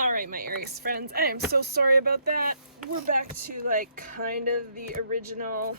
Alright, my Aries friends, I am so sorry about that. We're back to like kind of the original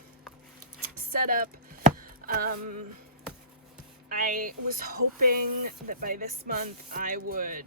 setup. I was hoping that by this month I would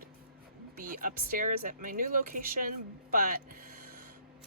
be upstairs at my new location, but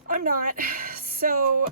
I'm not. So,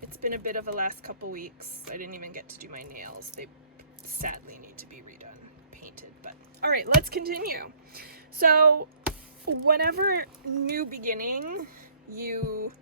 it's been a bit of a last couple weeks. I didn't even get to do my nails. They sadly need to be redone, painted, but alright, let's continue. So, whatever new beginning you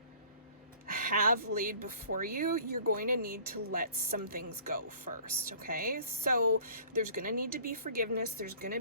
have laid before you, you're going to need to let some things go first, okay? So, there's going to need to be forgiveness, there's going to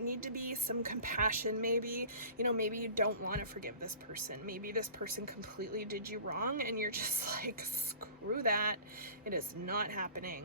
need to be some compassion maybe. You know, maybe you don't want to forgive this person. Maybe this person completely did you wrong and you're just like, screw that. It is not happening.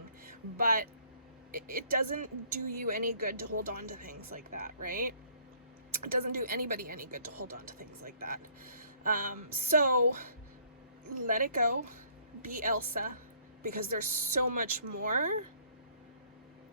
But it doesn't do you any good to hold on to things like that, right? It doesn't do anybody any good to hold on to things like that. So let it go. Be Elsa, because there's so much more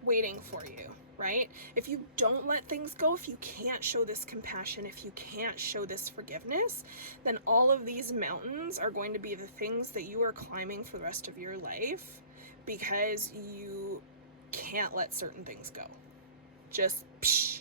waiting for you, right? If you don't let things go, if you can't show this compassion, if you can't show this forgiveness, then all of these mountains are going to be the things that you are climbing for the rest of your life because you can't let certain things go. Just psh,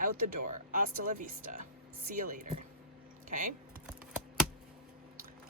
out the door. Hasta la vista. See you later. Okay?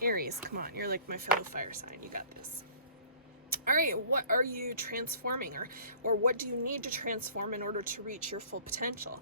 Aries, come on. You're like my fellow fire sign. You got this. All right, what are you transforming, or what do you need to transform in order to reach your full potential?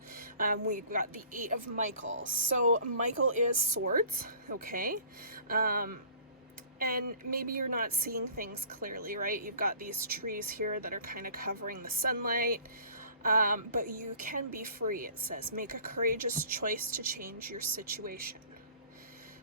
We've got the 8 of Michael. So Michael is swords, okay? And maybe you're not seeing things clearly, right? You've got these trees here that are kind of covering the sunlight. But you can be free, it says. Make a courageous choice to change your situation.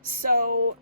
So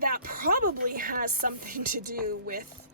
that probably has something to do with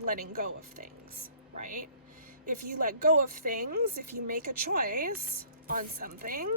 letting go of things, right? If you let go of things, if you make a choice on something,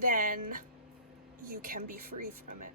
then you can be free from it,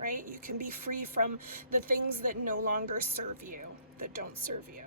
right? You can be free from the things that no longer serve you, that don't serve you.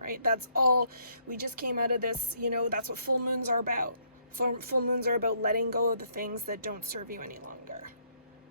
Right? That's all. We just came out of this, you know, that's what full moons are about. Full moons are about letting go of the things that don't serve you any longer,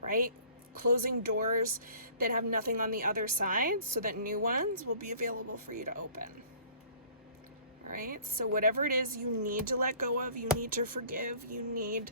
right? Closing doors that have nothing on the other side so that new ones will be available for you to open. All right? So whatever it is you need to let go of, you need to forgive, you need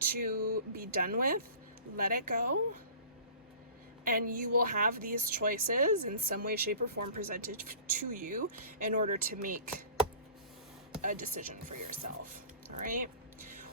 to be done with, let it go. And you will have these choices in some way, shape, or form presented to you in order to make a decision for yourself. All right?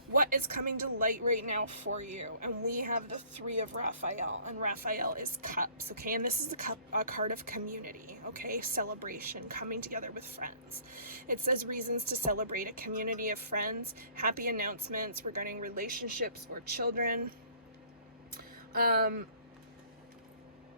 What is coming to light right now for you? And we have the 3 of Raphael, and Raphael is cups, okay? And this is a card of community, okay? Celebration, coming together with friends. It says reasons to celebrate a community of friends, happy announcements regarding relationships or children.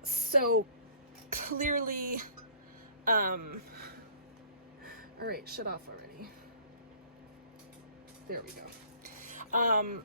So clearly, all right, shut off already. There we go.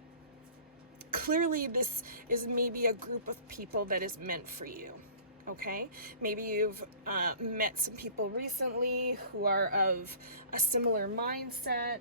Clearly this is maybe a group of people that is meant for you, okay? Maybe you've met some people recently who are of a similar mindset,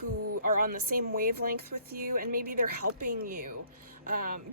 who are on the same wavelength with you, and maybe they're helping you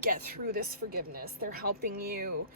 get through this forgiveness. They're helping you,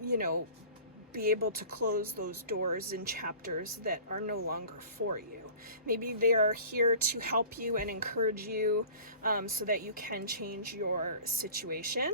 you know, be able to close those doors in chapters that are no longer for you. Maybe they are here to help you and encourage you so that you can change your situation.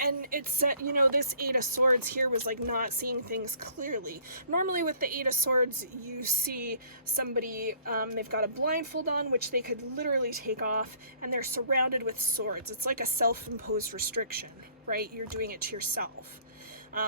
And it's, you know, this 8 of Swords here was like not seeing things clearly. Normally with the 8 of Swords, you see somebody, they've got a blindfold on, which they could literally take off, and they're surrounded with swords. It's like a self-imposed restriction, right? You're doing it to yourself.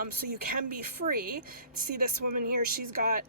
So you can be free. See this woman here, she's got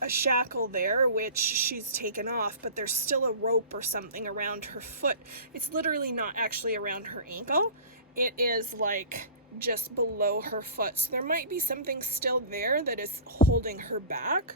a shackle there, which she's taken off, but there's still a rope or something around her foot. It's literally not actually around her ankle. It is like just below her foot. So there might be something still there that is holding her back.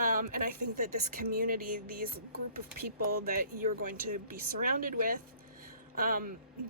And I think that this community, these group of people that you're going to be surrounded with,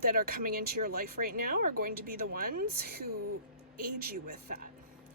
that are coming into your life right now, are going to be the ones who aid you with that.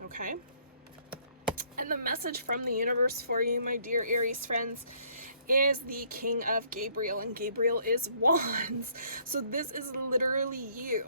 Okay? And the message from the universe for you, my dear Aries friends, is the King of Gabriel, and Gabriel is wands. So this is literally you.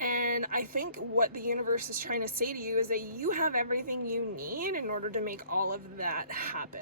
And I think what the universe is trying to say to you is that you have everything you need in order to make all of that happen.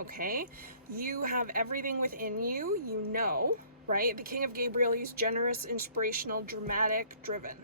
Okay? You have everything within you, you know, right? The King of Gabriel, he's generous, inspirational, dramatic, driven.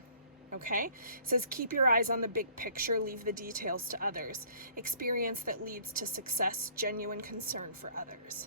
Okay? It says, keep your eyes on the big picture, leave the details to others. Experience that leads to success, genuine concern for others.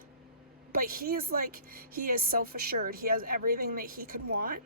But he's like, he is self-assured. He has everything that he could want.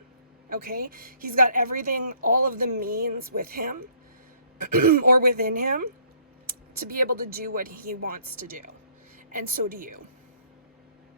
Okay? He's got everything, all of the means with him or within him to be able to do what he wants to do. And so do you.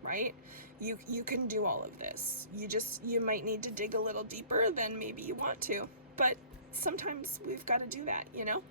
Right? You can do all of this. You might need to dig a little deeper than maybe you want to. But sometimes we've got to do that, you know?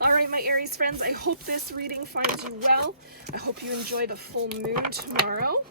All right, my Aries friends, I hope this reading finds you well. I hope you enjoy the full moon tomorrow.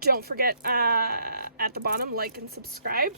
Don't forget, at the bottom, like and subscribe.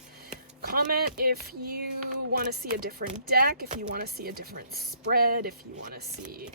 Comment if you want to see a different deck, if you want to see a different spread, if you want to see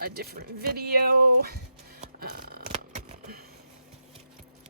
a different video.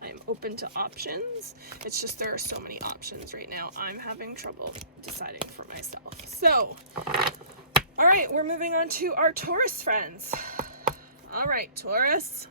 I'm open to options. It's just there are so many options right now. I'm having trouble deciding for myself. So, all right, we're moving on to our Taurus friends. All right, Taurus.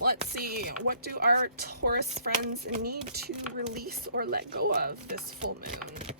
Let's see, what do our Taurus friends need to release or let go of this full moon?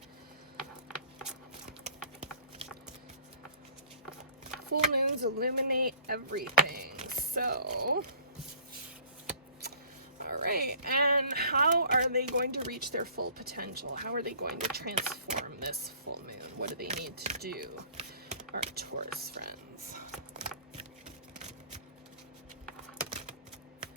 Full moons illuminate everything. So, all right, and how are they going to reach their full potential? How are they going to transform this full moon? What do they need to do, our Taurus friends?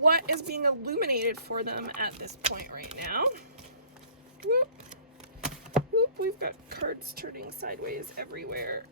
What is being illuminated for them at this point right now? Whoop. Whoop, we've got cards turning sideways everywhere.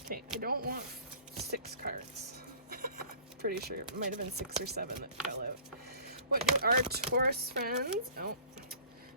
Okay, I don't want 6 cards. Pretty sure it might have been 6 or 7 that fell out. What do our Taurus friends... Oh,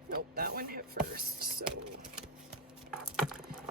nope, that one hit first, so...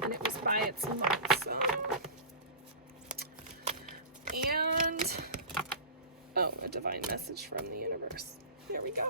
And it was by its month, so... And... Oh, a divine message from the universe. There we go.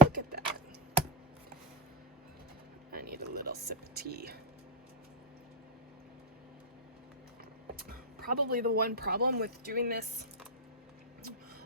Look at that. I need a little sip of tea. Probably the one problem with doing this,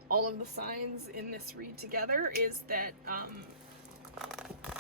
all of the signs in this read together, is that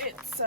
it's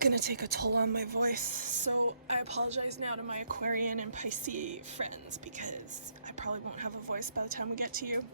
gonna take a toll on my voice. So I apologize now to my Aquarian and Pisces friends, because I probably won't have a voice by the time we get to you.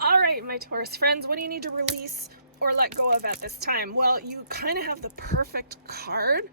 All right, my Taurus friends, what do you need to release or let go of at this time? Well, you kind of have the perfect card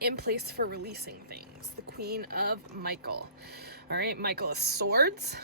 in place for releasing things. The Queen of Michael. All right, Michael is swords.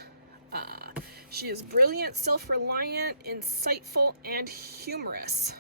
She is brilliant, self-reliant, insightful, and humorous.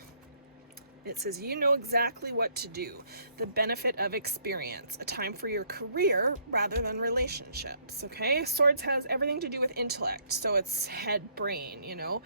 It says, you know exactly what to do. The benefit of experience. A time for your career rather than relationships, okay? Swords has everything to do with intellect. So it's head, brain, you know,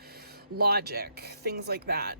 logic, things like that.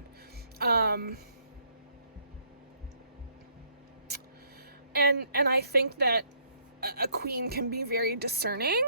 And I think that a queen can be very discerning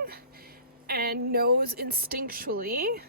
and knows instinctually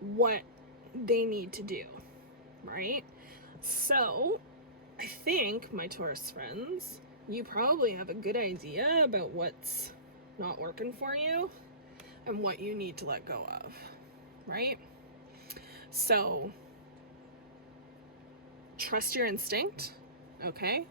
what they need to do, right? So, I think, my Taurus friends, you probably have a good idea about what's not working for you and what you need to let go of, right? So, trust your instinct, okay?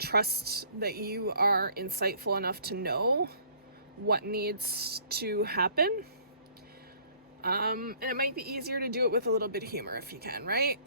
Trust that you are insightful enough to know what needs to happen. And it might be easier to do it with a little bit of humor if you can, right?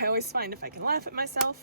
I always find if I can laugh at myself,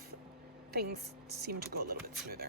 things seem to go a little bit smoother.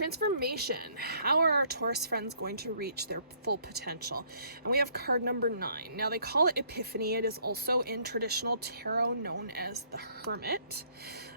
Transformation. How are our Taurus friends going to reach their full potential? And we have card number 9. Now they call it Epiphany. It is also in traditional tarot known as the Hermit.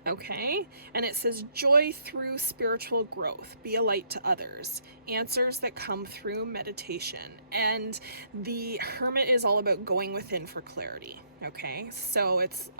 Okay, and it says joy through spiritual growth, be a light to others, answers that come through meditation. And the Hermit is all about going within for clarity. Okay, so it's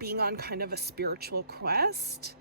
being on kind of a spiritual quest.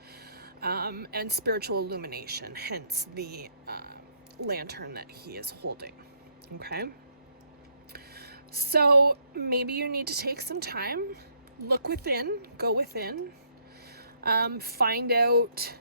And spiritual illumination, hence the lantern that he is holding. Okay, so maybe you need to take some time, look within, go within, find out,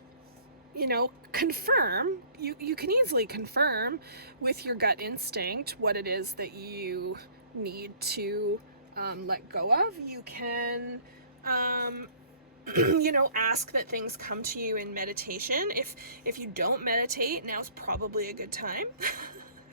confirm. You can easily confirm with your gut instinct what it is that you need to let go of. You can ask that things come to you in meditation. If you don't meditate, now's probably a good time.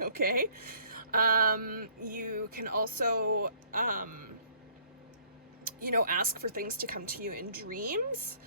Okay. You can also, ask for things to come to you in dreams.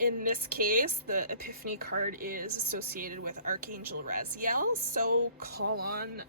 In this case, the Epiphany card is associated with Archangel Raziel, so call on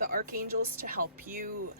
the archangels to help you.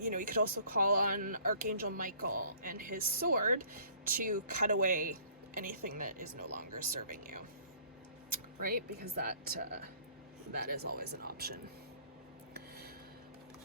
You could also call on Archangel Michael and his sword to cut away anything that is no longer serving you, right? Because that is always an option.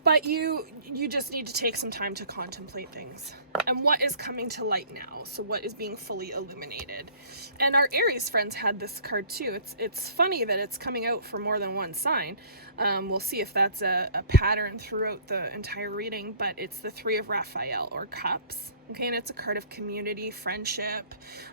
But you just need to take some time to contemplate things and what is coming to light now. So what is being fully illuminated. And our Aries friends had this card too. It's funny that it's coming out for more than one sign. We'll see if that's a pattern throughout the entire reading, but it's the 3 of Raphael, or Cups. Okay, and it's a card of community, friendship,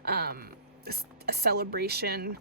a celebration.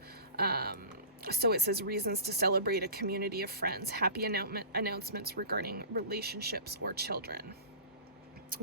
So it says reasons to celebrate a community of friends, happy announcements regarding relationships or children.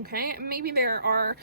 Okay, maybe there are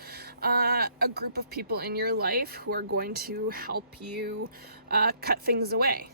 a group of people in your life who are going to help you cut things away,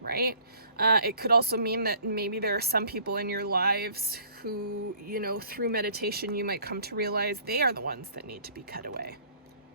right? It could also mean that maybe there are some people in your lives who, through meditation, you might come to realize they are the ones that need to be cut away,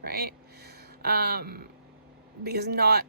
right? Because not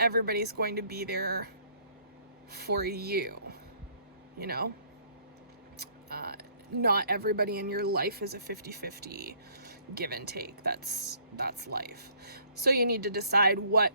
everybody's going to be there for you, not everybody in your life is a 50-50 give and take. That's life. So you need to decide what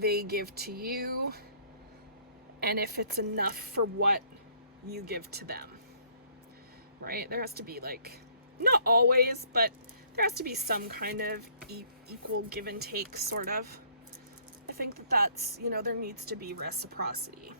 they give to you and if it's enough for what you give to them, right? There has to be, not always, but there has to be some kind of equal give and take, sort of. I think that's, there needs to be reciprocity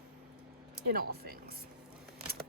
in all things.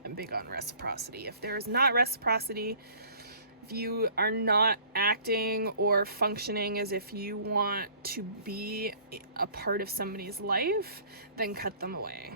I'm big on reciprocity. If there is not reciprocity, if you are not acting or functioning as if you want to be a part of somebody's life, then cut them away.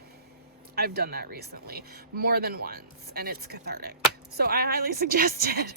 I've done that recently, more than once, and it's cathartic. So I highly suggest it.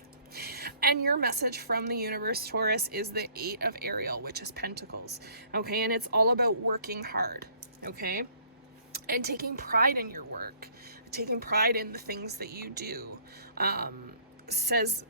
And your message from the universe, Taurus, is the 8 of Ariel, which is Pentacles. Okay, and it's all about working hard. Okay, and taking pride in your work, taking pride in the things that you do. It says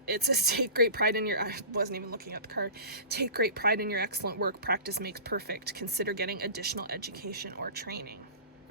take great pride in your, I wasn't even looking at the card, take great pride in your excellent work, practice makes perfect, consider getting additional education or training.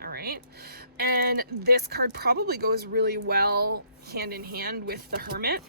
All right, and this card probably goes really well hand in hand with the Hermit,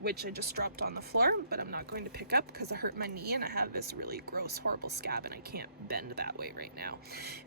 which I just dropped on the floor, but I'm not going to pick up because I hurt my knee and I have this really gross, horrible scab and I can't bend that way right now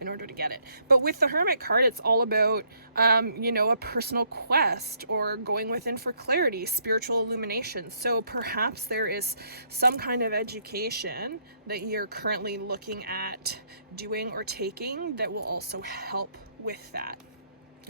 in order to get it. But with the Hermit card, it's all about, a personal quest or going within for clarity, spiritual illumination. So perhaps there is some kind of education that you're currently looking at doing or taking that will also help with that.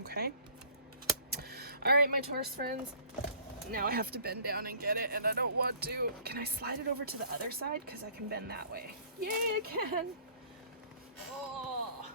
Okay? All right, my Taurus friends. Now I have to bend down and get it, and I don't want to. Can I slide it over to the other side? Because I can bend that way. Yay, I can. Oh.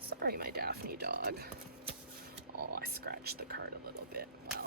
Sorry, my Daphne dog. Oh, I scratched the card a little bit. Well,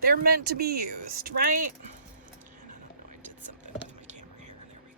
they're meant to be used, right? I don't know, I did something with my camera here. There we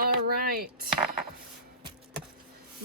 go. All right.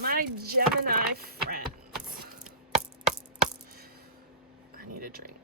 My Gemini friends. Need a drink.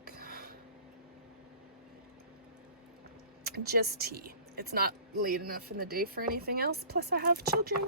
Just tea. It's not late enough in the day for anything else. Plus, I have children.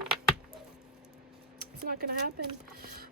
It's not going to happen.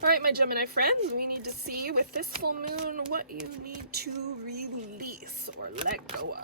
All right, my Gemini friends, we need to see with this full moon what you need to release or let go of.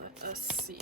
Let us see.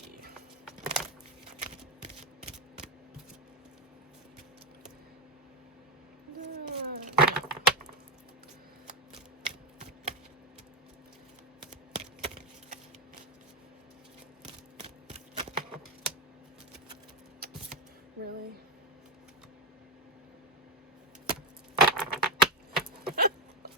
Really?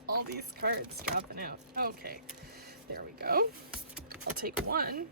All these cards dropping out. Okay, there we go. I'll take one.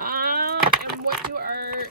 And what do our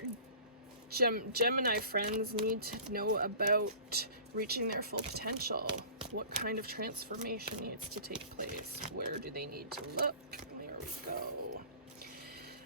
Gemini friends need to know about reaching their full potential? What kind of transformation needs to take place? Where do they need to look? There we go.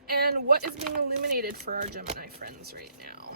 And what is being illuminated for our Gemini friends right now?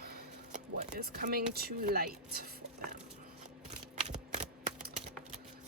What is coming to light for them?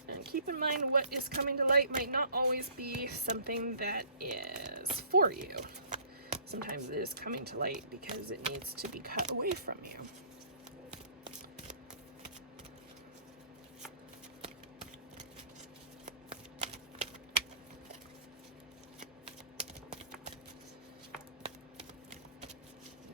And keep in mind, what is coming to light might not always be something that is for you. Sometimes it is coming to light because it needs to be cut away from you.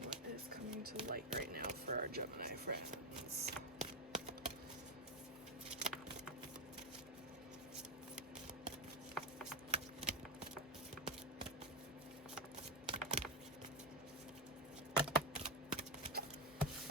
What is coming to light right now for our Gemini friends?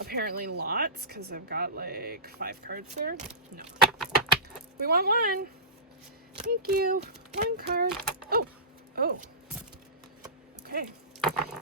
Apparently lots, because I've got like 5 cards there. No. We want one. Thank you. One card. Oh. Okay.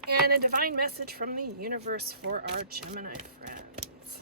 And a divine message from the universe for our Gemini friends.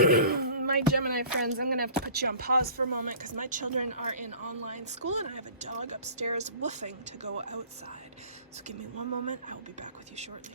Okay. My Gemini friends, I'm going to have to put you on pause for a moment because my children are in online school and I have a dog upstairs woofing to go outside. So give me one moment. I will be back with you shortly.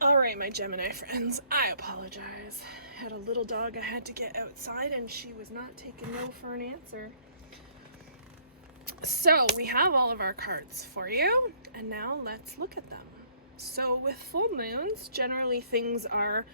All right, my Gemini friends, I apologize. I had a little dog I had to get outside and she was not taking no for an answer. So we have all of our cards for you and now let's look at them. So with full moons, generally things are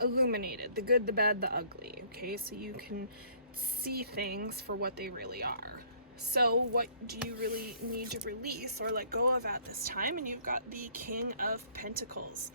illuminated, the good, the bad, the ugly, okay? So you can see things for what they really are. So what do you really need to release or let go of at this time? And you've got the King of Pentacles.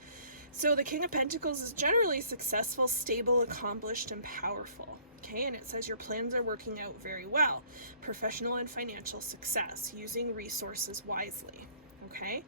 So the King of Pentacles is generally successful, stable, accomplished, and powerful, okay? And it says your plans are working out very well. Professional and financial success, using resources wisely, okay?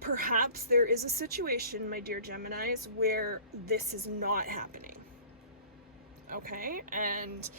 Perhaps there is a situation, my dear Geminis, where this is not happening, okay? And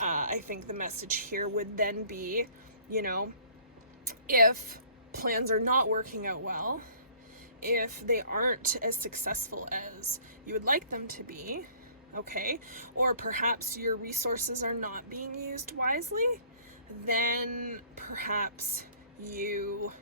I think the message here would then be, you know, if plans are not working out well, if they aren't as successful as you would like them to be, okay? Or perhaps your resources are not being used wisely, then perhaps you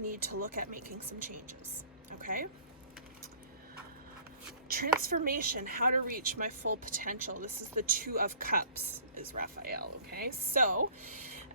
need to look at making some changes, okay? Transformation, how to reach my full potential. This is the Two of Cups, is Raphael, okay? So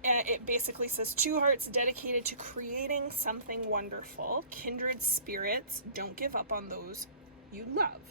it basically says 2 hearts dedicated to creating something wonderful, kindred spirits, don't give up on those you love.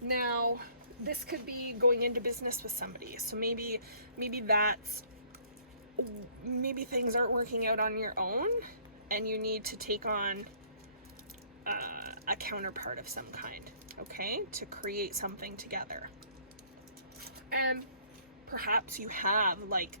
Now, this could be going into business with somebody, so maybe things aren't working out on your own and you need to take on a counterpart of some kind, okay, to create something together. And perhaps you have like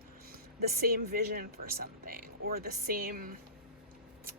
the same vision for something or the same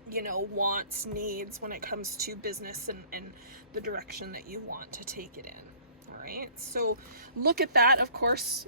you know, wants, needs when it comes to business and the direction that you want to take it in. All right. So look at that, of course,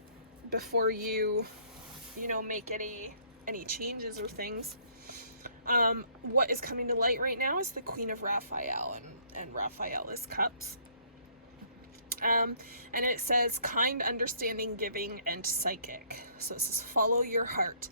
before you know, make any changes or things. What is coming to light right now is the Queen of Raphael, and Raphael is cups. And it says kind, understanding, giving, and psychic. So it says follow your heart,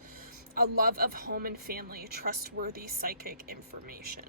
a love of home and family, trustworthy psychic information.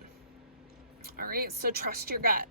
All right, so trust your gut.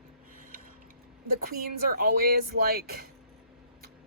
The queens are always like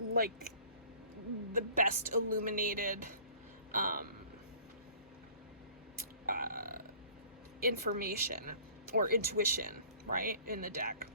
the best illuminated information or intuition, right, in the deck.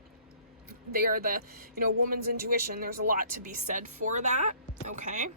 They are the, you know, woman's intuition. There's a lot to be said for that, okay?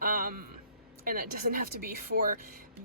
And it doesn't have to be for,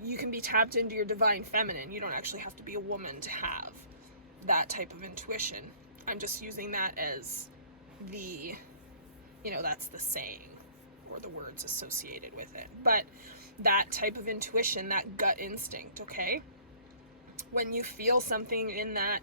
you can be tapped into your divine feminine. You don't actually have to be a woman to have that type of intuition. I'm just using that as the, you know, that's the saying or the words associated with it. But that type of intuition, that gut instinct, okay? When you feel something in that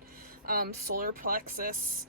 solar plexus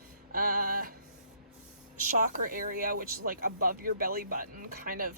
chakra area, which is like above your belly button, kind of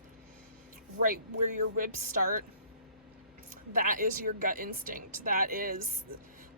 right where your ribs start, that is your gut instinct. That is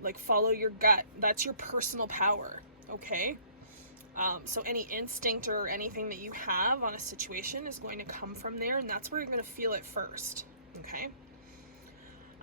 like, follow your gut. That's your personal power, okay? So any instinct or anything that you have on a situation is going to come from there, and that's where you're going to feel it first, okay?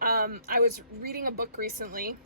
I was reading a book recently,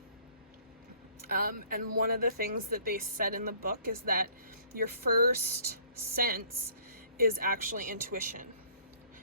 and one of the things that they said in the book is that your first sense is actually intuition,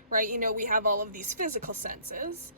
right? You know, we have all of these physical senses,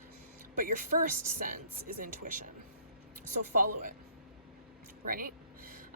but your first sense is intuition. So follow it, right?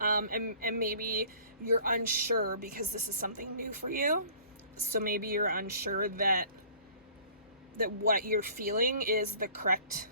And maybe you're unsure because this is something new for you. So maybe you're unsure that what you're feeling is the correct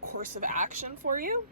course of action for you,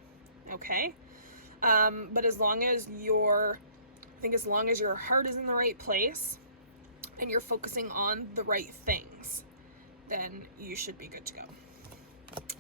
okay? But as long as your heart is in the right place and you're focusing on the right things, then you should be good to go.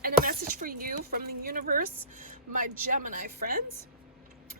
And a message for you from the universe, my Gemini friends: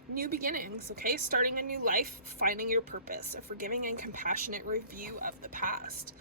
new beginnings, okay? Starting a new life, finding your purpose, a forgiving and compassionate review of the past.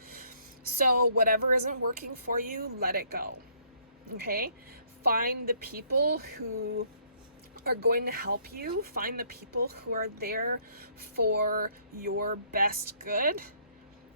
So whatever isn't working for you, let it go, okay? Find the people who are going to help you. Find the people who are there for your best good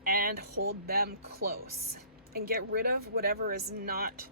and hold them close. And get rid of whatever is not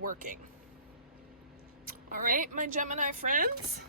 working. All right, my Gemini friends.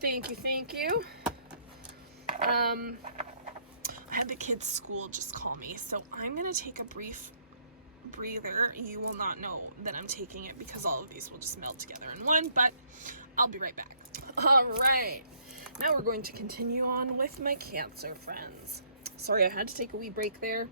Thank you. I had the kids' school just call me, so I'm going to take a brief breather. You will not know that I'm taking it because all of these will just meld together in one, but I'll be right back. All right, now we're going to continue on with my Cancer friends. Sorry, I had to take a wee break there.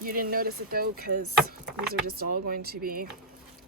You didn't notice it though, because these are just all going to be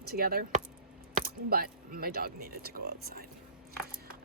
together, but my dog needed to go outside.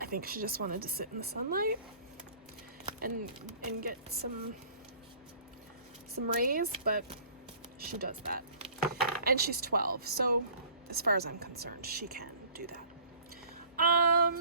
I think she just wanted to sit in the sunlight and get some rays, but she does that. And she's 12, so as far as I'm concerned, she can do that. All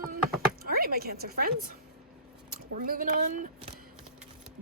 right, my Cancer friends, we're moving on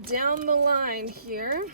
down the line here.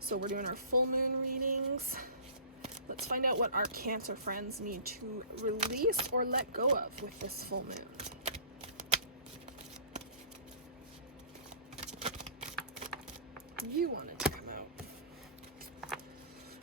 So we're doing our full moon readings. Let's find out what our Cancer friends need to release or let go of with this full moon. You wanted to come out.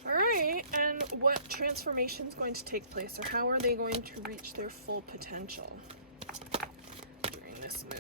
All right, and what transformation is going to take place, or how are they going to reach their full potential during this moon?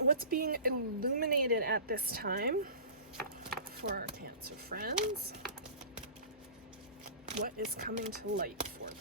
What's being illuminated at this time for our Cancer friends? What is coming to light for them?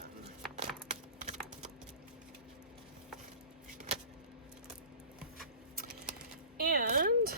And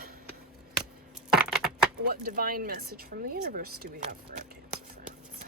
what divine message from the universe do we have for our Cancer friends?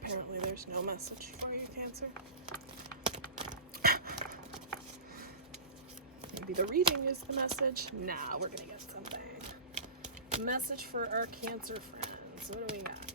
Apparently there's no message for you, Cancer. Maybe the reading is the message. Nah, we're gonna get something. Message for our Cancer friends. What do we got?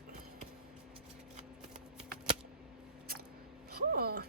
Huh.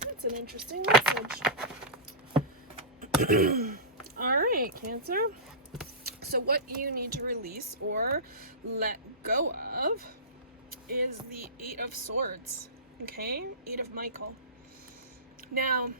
That's an interesting message. Alright, Cancer. So what you need to release or let go of is the Eight of Swords, okay? Eight of Michael. Now,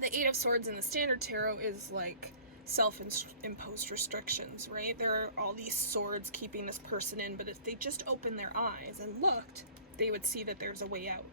the Eight of Swords in the Standard Tarot is like self-imposed restrictions, right? There are all these swords keeping this person in, but if they just opened their eyes and looked, they would see that there's a way out,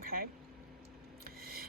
okay?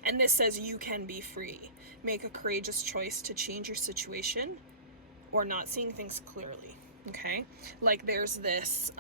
And this says you can be free. Make a courageous choice to change your situation or not seeing things clearly, okay? Like there's this,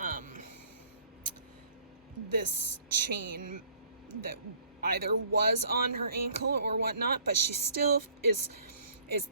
this chain that either was on her ankle or whatnot, but she still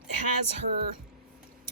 has her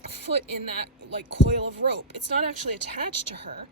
foot in that like coil of rope. It's not actually attached to her,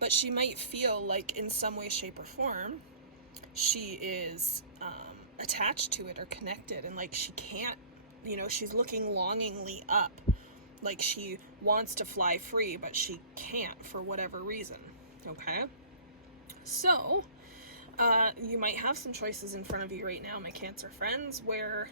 but she might feel like in some way, shape, or form she is attached to it or connected, and like she can't, you know, she's looking longingly up, like she wants to fly free, but she can't for whatever reason, okay? So, you might have some choices in front of you right now, my Cancer friends, where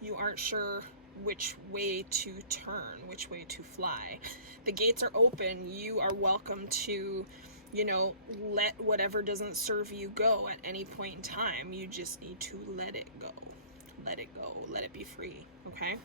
you aren't sure which way to turn, which way to fly. The gates are open. You are welcome to, you know, let whatever doesn't serve you go at any point in time. You just need to let it go. Let it go. Let it be free, okay?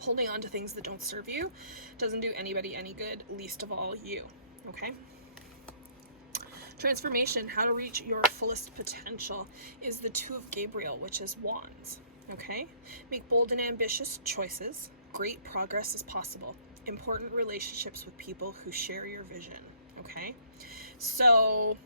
Holding on to things that don't serve you doesn't do anybody any good, least of all you, okay? Transformation, how to reach your fullest potential, is the Two of Gabriel, which is Wands, okay? Make bold and ambitious choices. Great progress is possible. Important relationships with people who share your vision, okay? So,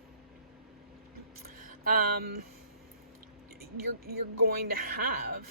you're going to have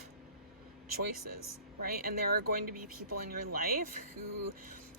choices, right? And there are going to be people in your life who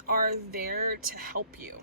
are there to help you,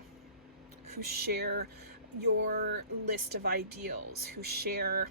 who share your list of ideals, who share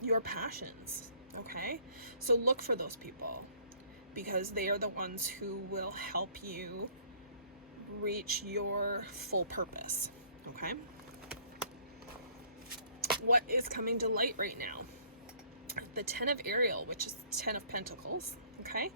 your passions, okay? So look for those people, because they are the ones who will help you reach your full purpose, okay? What is coming to light right now? The Ten of Ariel, which is the 10 of Pentacles, okay?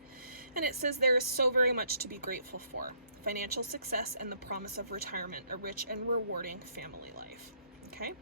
And it says there is so very much to be grateful for. Financial success and the promise of retirement, a rich and rewarding family life, okay?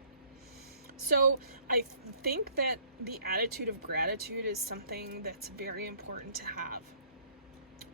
So I think that the attitude of gratitude is something that's very important to have,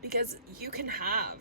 because you can have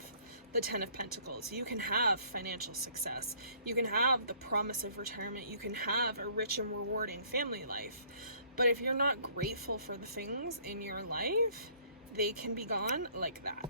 the 10 of Pentacles, you can have financial success, you can have the promise of retirement, you can have a rich and rewarding family life, but if you're not grateful for the things in your life, they can be gone like that,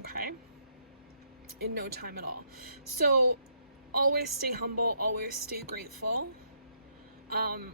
okay? In no time at all. So always stay humble, always stay grateful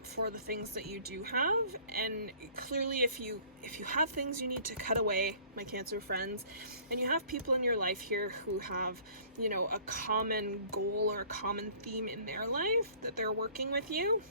for the things that you do have. And clearly, if you have things you need to cut away, my Cancer friends, and you have people in your life here who have, you know, a common goal or a common theme in their life that they're working with you,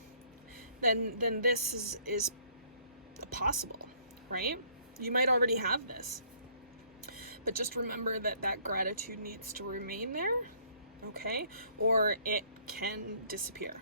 then this is possible, right? You might already have this, but just remember that that gratitude needs to remain there, okay? Or it can disappear.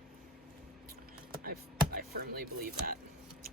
I I firmly believe that.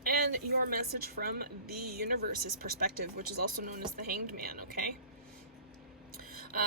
And your message from the universe is perspective, which is also known as the Hanged Man, okay?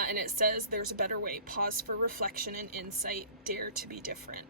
And it says there's a better way. Pause for reflection and insight. Dare to be different.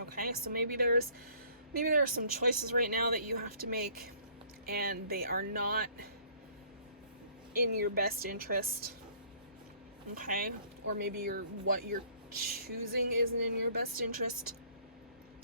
Okay, so maybe there are some choices right now that you have to make, and they are not in your best interest. Okay, or maybe what you're choosing isn't in your best interest.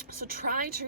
So try to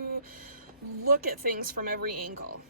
look at things from every angle.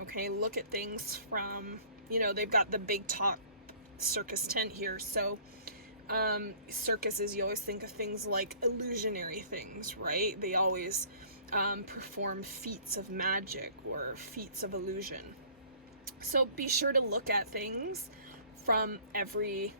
Okay, look at things from, they've got the big top circus tent here, so circuses, you always think of things like illusionary things, right? They always perform feats of magic or feats of illusion. So be sure to look at things from every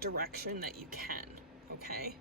direction that you can, okay?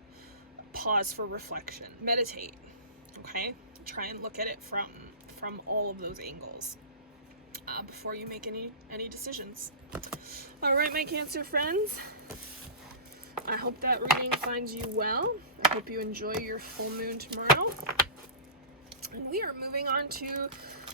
Pause for reflection. Meditate, okay? Try and look at it from all of those angles before you make any decisions. All right, my Cancer friends. I hope that reading finds you well. I hope you enjoy your full moon tomorrow. And we are moving on to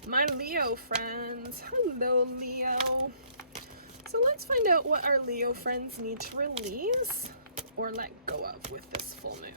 my Leo friends. Hello, Leo. So let's find out what our Leo friends need to release or let go of with this full moon.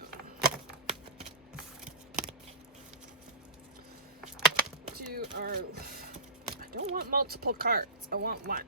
I don't want multiple cards. I want one.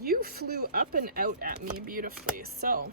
You flew up and out at me beautifully, so.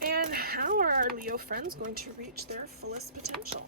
And how are our Leo friends going to reach their fullest potential?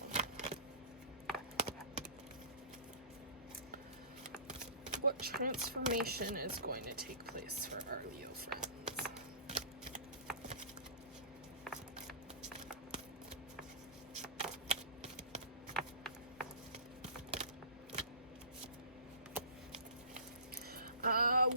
What transformation is going to take place for our Leo friends?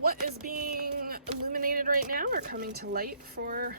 What is being illuminated right now or coming to light for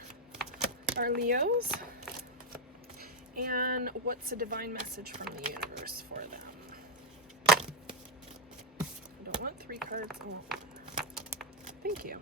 our Leos? And what's a divine message from the universe for them? I don't want 3 cards, I want 1. Thank you.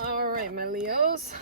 Alright, my Leos.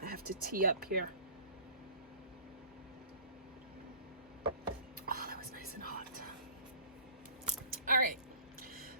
I have to tee up here.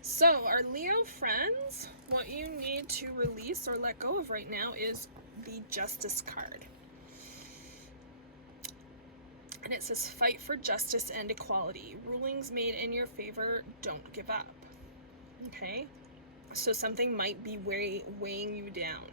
So, our Leo friends, what you need to release or let go of right now is the Justice card. And it says, fight for justice and equality. Rulings made in your favor, don't give up. Okay? So something might be weighing you down.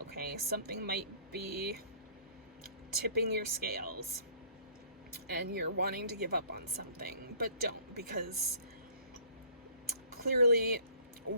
Okay? Something might be tipping your scales. And you're wanting to give up on something. But don't, because clearly,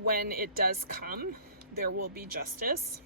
when it does come, there will be justice.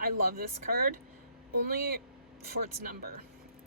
I love this card, only for its number.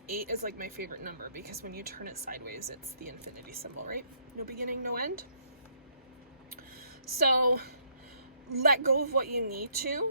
8 is like my favorite number, because when you turn it sideways, it's the infinity symbol, right? No beginning, no end. So, let go of what you need to,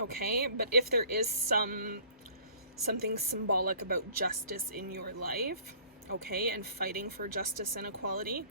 okay? But if there is something symbolic about justice in your life, okay, and fighting for justice and equality,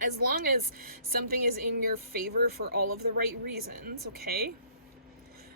as long as something is in your favor for all of the right reasons, okay?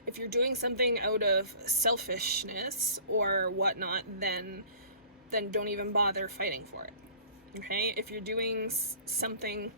If you're doing something out of selfishness or whatnot, then don't even bother fighting for it, okay? If you're doing something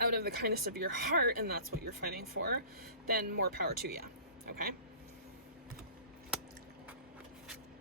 out of the kindness of your heart and that's what you're fighting for, then more power to you, okay?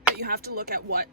But you have to look at what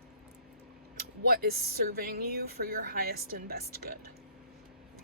is serving you for your highest and best good.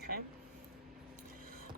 Okay.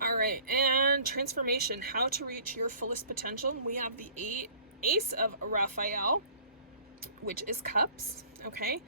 All right, and transformation, how to reach your fullest potential. We have the Ace of Raphael, which is cups, okay?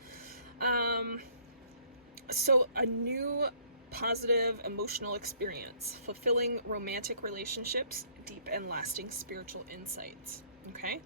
So a new positive emotional experience, fulfilling romantic relationships, deep and lasting spiritual insights, okay?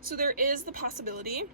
So there is the possibility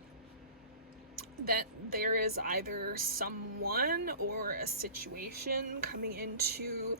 that there is either someone or a situation coming into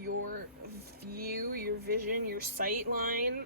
your view, your vision, your sight line,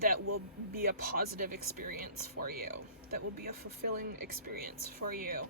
that will be a positive experience for you, that will be a fulfilling experience for you.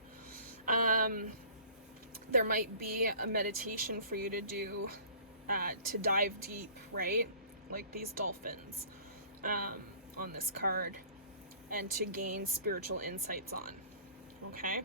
There might be a meditation for you to do to dive deep, right? like these dolphins on this card, and to gain spiritual insights on. Okay?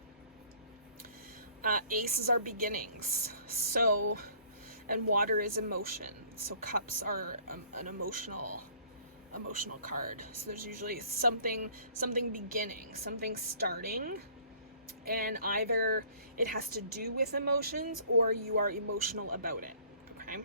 Aces are beginnings. So, and water is emotion. So cups are an emotional card. So there's usually something beginning, something starting, and either it has to do with emotions or you are emotional about it. Okay?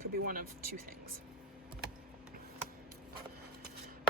Could be one of two things.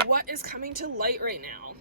What is coming to light right now?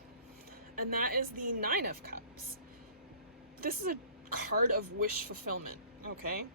And that is the Nine of Cups. This is a card of wish fulfillment, okay?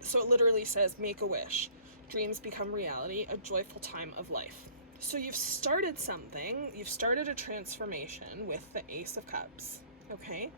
So it literally says, make a wish. Dreams become reality, a joyful time of life. So you've started something, you've started a transformation with the Ace of Cups, okay?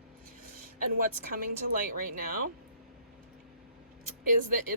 And what's coming to light right now is that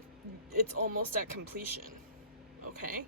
it's almost at completion, okay?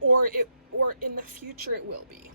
Or in the future it will be,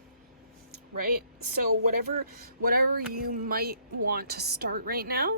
right? So whatever you might want to start right now,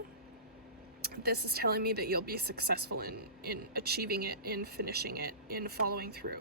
this is telling me that you'll be successful in achieving it, in finishing it, in following through,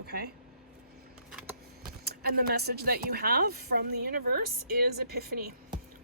okay? And the message that you have from the universe is Epiphany,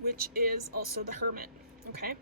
which is also the Hermit, okay?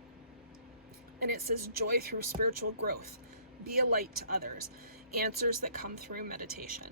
And it says joy through spiritual growth, be a light to others, answers that come through meditation.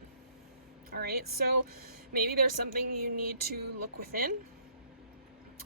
All right, so maybe there's something you need to look within,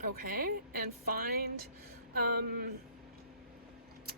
okay, and find,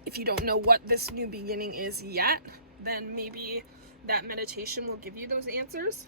if you don't know what this new beginning is yet, then maybe that meditation will give you those answers.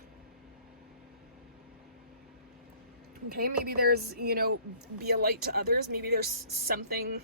Okay, maybe there's, be a light to others. Maybe there's something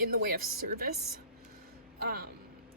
in the way of service,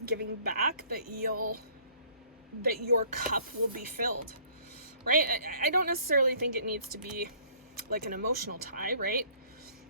giving back, that your cup will be filled, right? I don't necessarily think it needs to be like an emotional tie, right?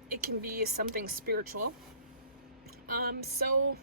It can be something spiritual. So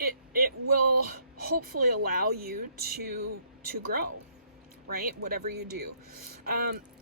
it will hopefully allow you to grow, right? Whatever you do.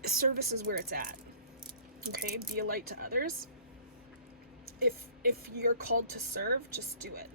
Service is where it's at. Okay, be a light to others. If you're called to serve, just do it.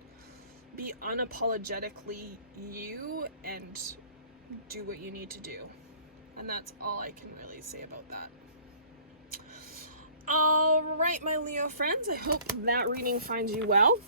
Be unapologetically you and do what you need to do. And that's all I can really say about that. All right, my Leo friends, I hope that reading finds you well.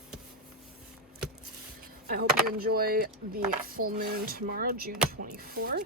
I hope you enjoy the full moon tomorrow, June 24th.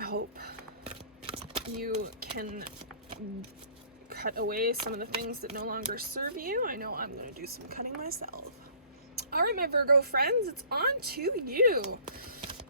I hope you can cut away some of the things that no longer serve you. I know I'm going to do some cutting myself. All right, my Virgo friends, it's on to you.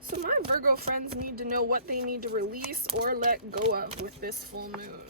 So my Virgo friends need to know what they need to release or let go of with this full moon.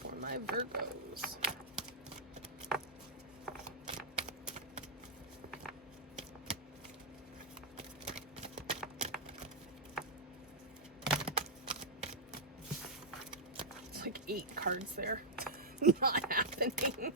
For my Virgos. It's like 8 cards there. Not happening.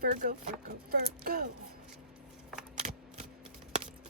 Virgo, Virgo, Virgo.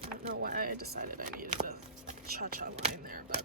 I don't know why I decided I needed a cha-cha line there, but...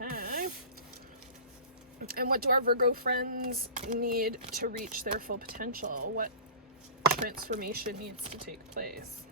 Okay. And what do our Virgo friends need to reach their full potential? What transformation needs to take place?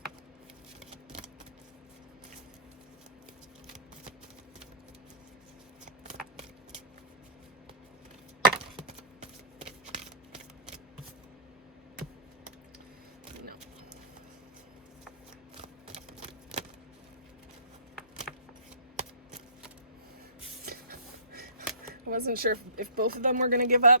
I wasn't sure if both of them were going to give up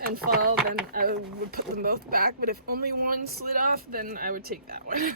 and fall, then I would put them both back. But if only one slid off, then I would take that one.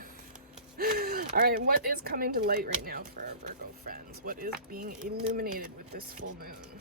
Alright, what is coming to light right now for our Virgo friends? What is being illuminated with this full moon?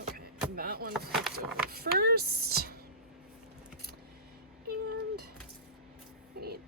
Okay, that one flipped over first.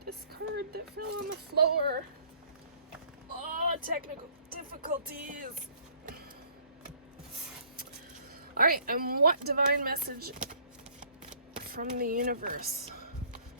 This card that fell on the floor. Oh, technical difficulties. All right, and what divine message from the universe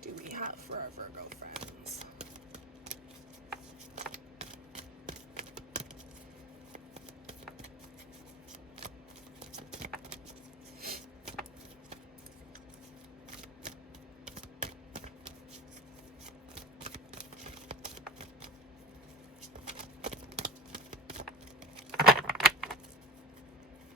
do we have for our Virgo friends?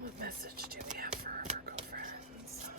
What message do we have for our Virgo friends?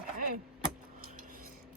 Okay.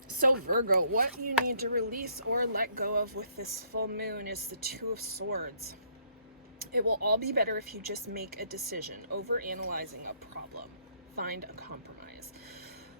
So Virgo, what you need to release or let go of with this full moon is the Two of Swords. It will all be better if you just make a decision. Overanalyzing a problem. Find a compromise.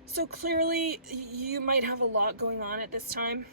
So clearly, you might have a lot going on at this time.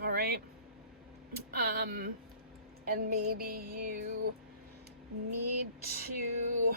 All right. And maybe you need to,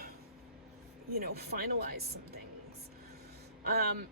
finalize some things.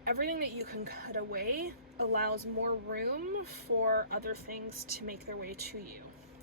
Everything that you can cut away allows more room for other things to make their way to you.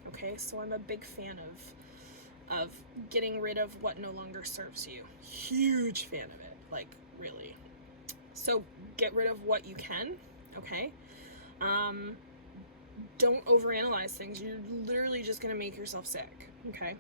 Okay, so I'm a big fan of getting rid of what no longer serves you. Huge fan of it, like really. So get rid of what you can, okay? Don't overanalyze things. You're literally just gonna make yourself sick, okay?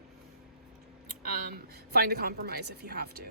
Find a compromise if you have to.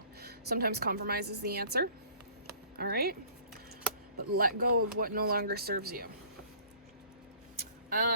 Sometimes compromise is the answer, all right? But let go of what no longer serves you.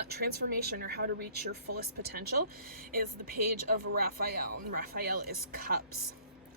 Transformation, or how to reach your fullest potential, is the page of Raphael, and Raphael is cups.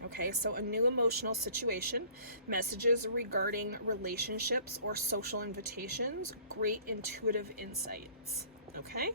Okay, so a new emotional situation, messages regarding relationships or social invitations, great intuitive insights. Okay,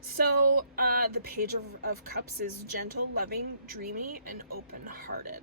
so the page of cups is gentle, loving, dreamy, and open-hearted.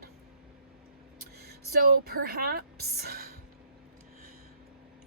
So perhaps,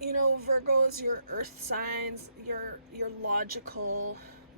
Virgos, your earth signs, you're logical,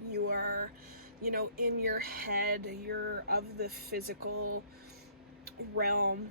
you're, in your head, you're of the physical realm,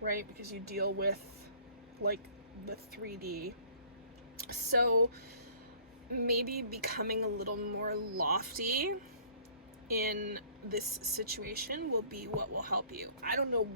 right? Because you deal with, like, the 3D. So maybe becoming a little more lofty in this situation will be what will help you. I don't know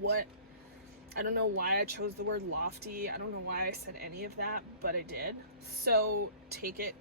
why I chose the word lofty. I don't know why I said any of that, but I did. So take it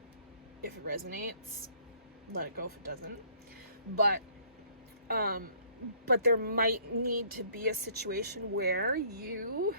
if it resonates. Let it go if it doesn't. But there might need to be a situation where you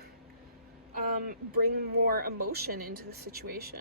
bring more emotion into the situation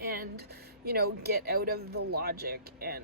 and, get out of the logic and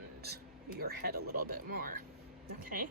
your head a little bit more. Okay?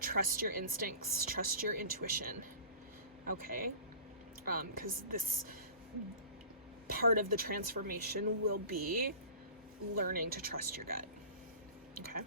Trust your instincts, trust your intuition, okay? Because this part of the transformation will be learning to trust your gut, okay?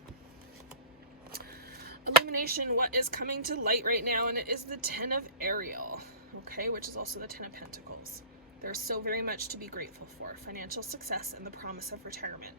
Illumination, what is coming to light right now, and it is the 10 of Ariel, okay, which is also the 10 of Pentacles. There's so very much to be grateful for. Financial success and the promise of retirement.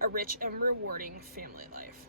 A rich and rewarding family life,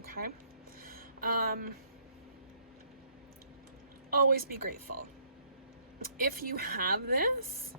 okay? Always be grateful. If you have this,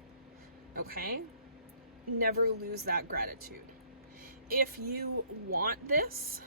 okay, never lose that gratitude. If you want this,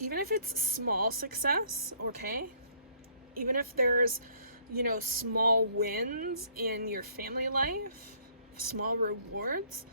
even if it's small success, okay, even if there's, small wins in your family life, small rewards,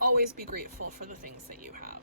always be grateful for the things that you have.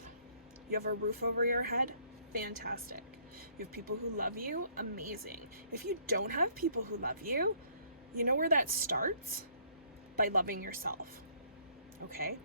You have a roof over your head? Fantastic. You have people who love you? Amazing. If you don't have people who love you, you know where that starts? By loving yourself. Okay?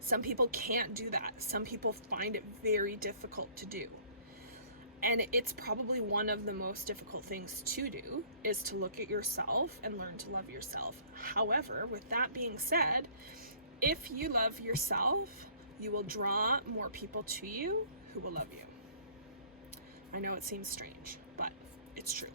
Some people can't do that. Some people find it very difficult to do. And it's probably one of the most difficult things to do, is to look at yourself and learn to love yourself. However, with that being said, if you love yourself, you will draw more people to you who will love you. I know it seems strange, but it's true.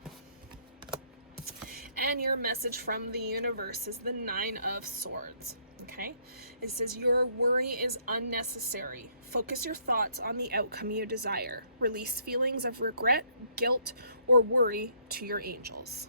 And your message from the universe is the Nine of Swords. Okay? It says your worry is unnecessary. Focus your thoughts on the outcome you desire. Release feelings of regret, guilt, or worry to your angels.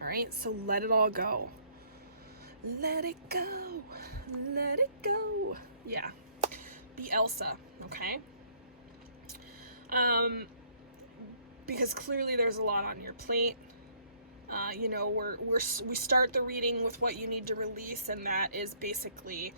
All right? So let it all go. Let it go. Let it go. Yeah. Be Elsa, okay? Because clearly there's a lot on your plate. You know, we start the reading with what you need to release, and that is basically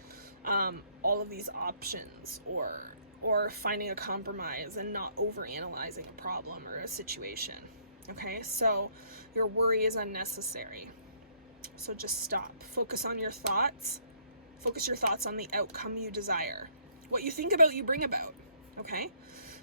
all of these options, or finding a compromise and not overanalyzing a problem or a situation. Okay, so your worry is unnecessary. So just stop. Focus on your thoughts. Focus your thoughts on the outcome you desire. What you think about, you bring about. Okay?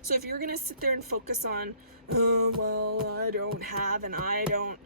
So if you're going to sit there and focus on, oh, well, I don't have, and I don't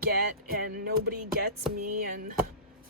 get, and nobody gets me, and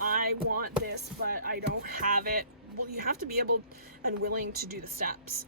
I want this, but I don't have it. Well, you have to be able and willing to do the steps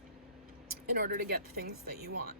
in order to get the things that you want,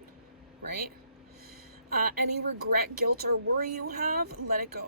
right? Any regret, guilt, or worry you have, let it go.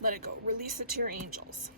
Let it go. Release it to your angels,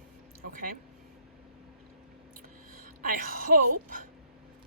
okay? I hope,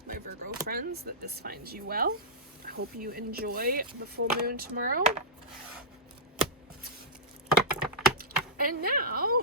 my Virgo friends, that this finds you well. I hope you enjoy the full moon tomorrow. And now,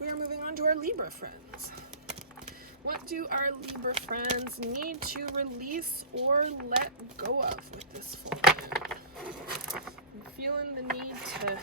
we are moving on to our Libra friends. What do our Libra friends need to release or let go of with this full moon? I'm feeling the need to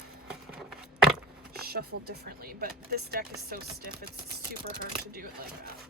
shuffle differently, but this deck is so stiff, it's super hard to do it like that.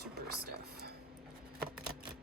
Super stiff.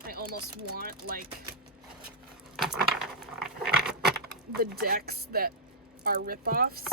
I almost want, like, the decks that are rip-offs,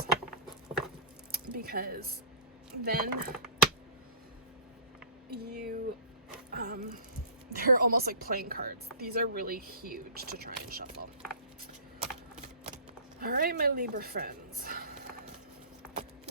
because then you, they're almost like playing cards. These are really huge to try and shuffle. All right, my Libra friends.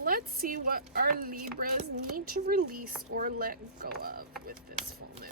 Let's see what our Libras need to release or let go of with this full moon.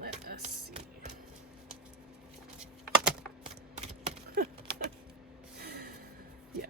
Let us see. Yeah.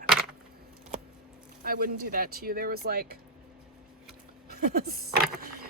I wouldn't do that to you. There was like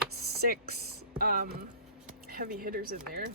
6 heavy hitters in there.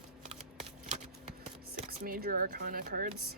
6 major arcana cards.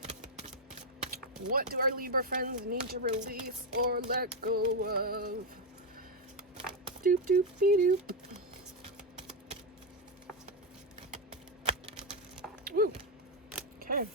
What do our Libra friends need to release or let go of? Doop doop dee doop. Woo. Okay.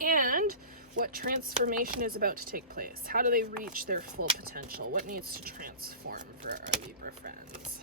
And what transformation is about to take place? How do they reach their full potential? What needs to transform for our Libra friends?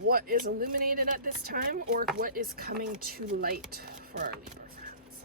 What is illuminated at this time, or what is coming to light for our Libra friends?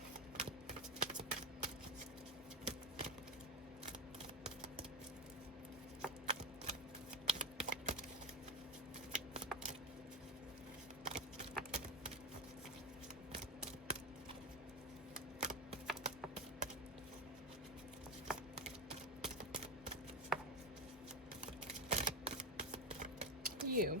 You.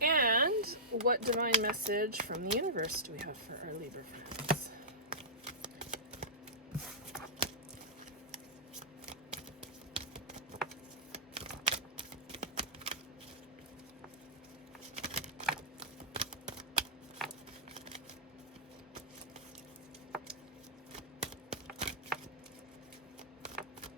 And what divine message from the universe do we have for our Libra friends?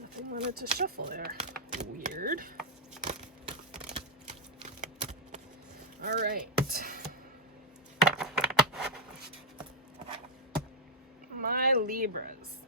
Nothing wanted to shuffle there. Weird. All right. My Libras.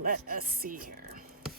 Let us see here.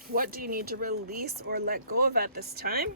What do you need to release or let go of at this time?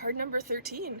Card number 13.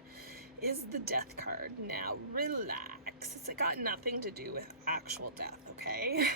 is the Death card. Now, relax. It's got nothing to do with actual death, okay?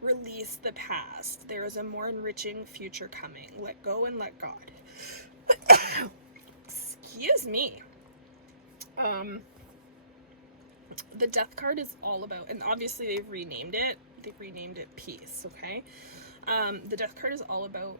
Release the past. There is a more enriching future coming. Let go and let God. Excuse me. The Death card is all about, and obviously they've renamed it peace, okay? The Death card is all about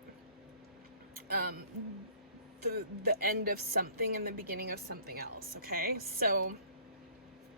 the end of something and the beginning of something else, okay? So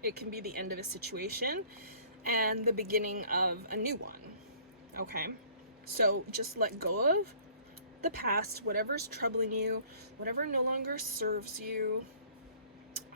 it can be the end of a situation and the beginning of a new one, okay? So just let go of the past, whatever's troubling you, whatever no longer serves you.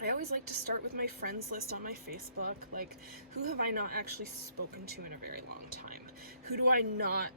I always like to start with my friends list on my Facebook. Like, who have I not actually spoken to in a very long time? Who do I not,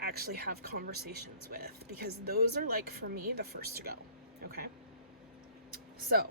actually have conversations with? Because those are, like, for me, the first to go, okay? So,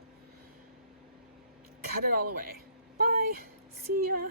cut it all away. Bye. See ya.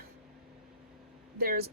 There's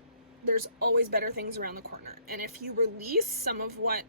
always better things around the corner. And if you release some of what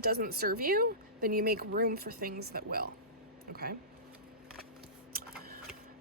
doesn't serve you, then you make room for things that will, okay?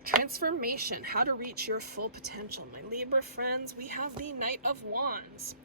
Transformation, how to reach your full potential. My Libra friends, we have the Knight of Wands.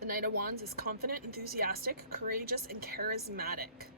The Knight of Wands is confident, enthusiastic, courageous, and charismatic,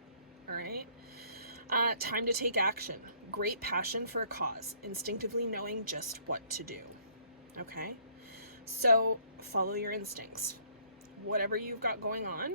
all right? Time to take action. Great passion for a cause, instinctively knowing just what to do, okay? So follow your instincts. Whatever you've got going on,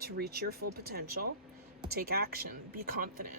to reach your full potential, take action, be confident,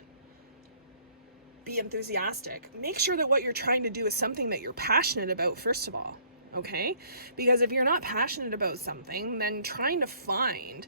be enthusiastic. Make sure that what you're trying to do is something that you're passionate about, first of all, okay? Because if you're not passionate about something, then trying to find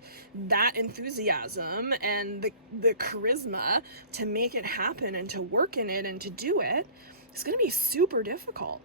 that enthusiasm and the charisma to make it happen and to work in it and to do it is going to be super difficult,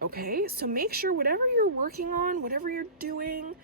okay? So make sure whatever you're working on, whatever you're doing,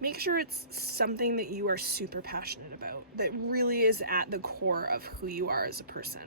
make sure it's something that you are super passionate about, that really is at the core of who you are as a person,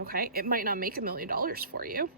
okay? It might not make $1 million for you,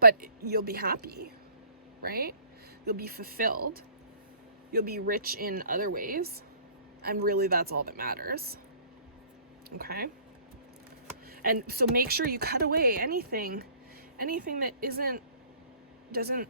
but you'll be happy, right? You'll be fulfilled. You'll be rich in other ways. And really, that's all that matters, okay? And so make sure you cut away anything that doesn't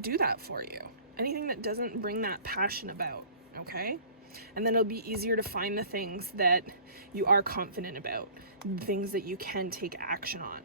do that for you. Anything that doesn't bring that passion about, okay? And then it'll be easier to find the things that you are confident about, things that you can take action on,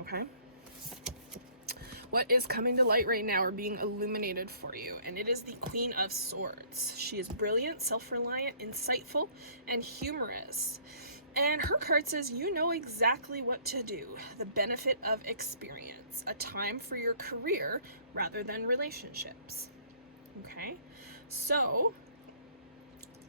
okay? What is coming to light right now or being illuminated for you? And it is the Queen of Swords. She is brilliant, self-reliant, insightful, and humorous. And her card says, you know exactly what to do. The benefit of experience. A time for your career rather than relationships. Okay, so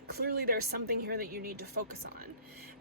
clearly there's something here that you need to focus on,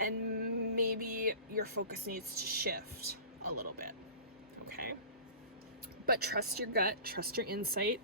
and maybe your focus needs to shift a little bit, okay? But trust your gut, trust your insight.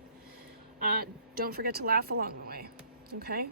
Don't forget to laugh along the way, okay?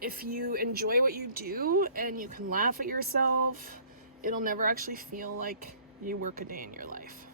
If you enjoy what you do and you can laugh at yourself, it'll never actually feel like you work a day in your life,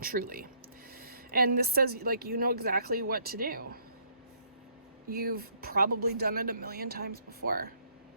truly. And this says, like, you know exactly what to do. You've probably done it 1,000,000 times before,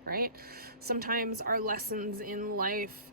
right? Sometimes our lessons in life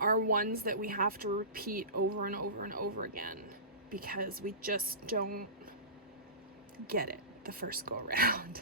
are ones that we have to repeat over and over and over again because we just don't get it the first go around.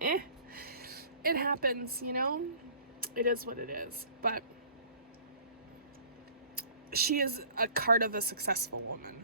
It happens, you know? It is what it is. But she is a card of a successful woman.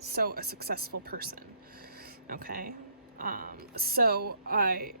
So a successful person, okay? So I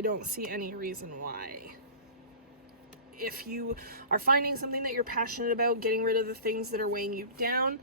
don't see any reason why, if you are finding something that you're passionate about, getting rid of the things that are weighing you down,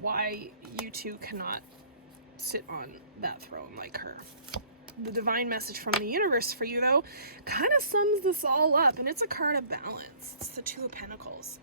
why you too cannot sit on that throne like her. The divine message from the universe for you, though, kind of sums this all up, and it's a card of balance. It's the Two of Pentacles.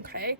Okay,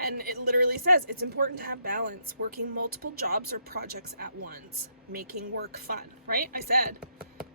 and it literally says it's important to have balance, working multiple jobs or projects at once, making work fun, right? I said,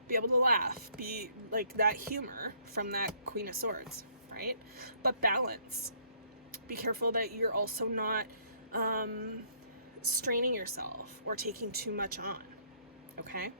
be able to laugh, be like that humor from that Queen of Swords, right? But balance. Be careful that you're also not straining yourself or taking too much on, okay?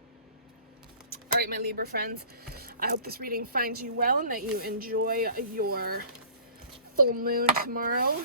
All right, my Libra friends, I hope this reading finds you well and that you enjoy your full moon tomorrow.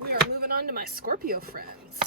We are moving on to my Scorpio friends.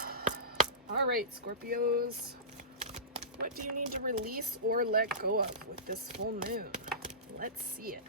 All right, Scorpios, what do you need to release or let go of with this full moon? Let's see it.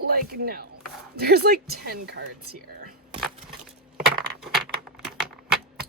Like, no. There's like 10 cards here.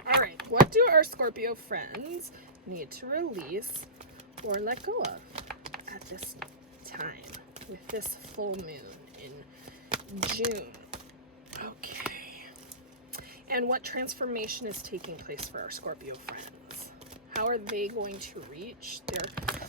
Alright, what do our Scorpio friends need to release or let go of at this time with this full moon in June? Okay. And what transformation is taking place for our Scorpio friends? How are they going to reach their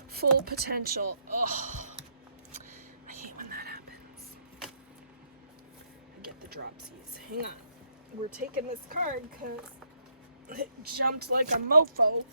full potential? Ugh. Dropsies. Hang on. We're taking this card because it jumped like a mofo.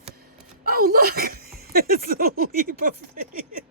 Oh, look! It's a leap of faith.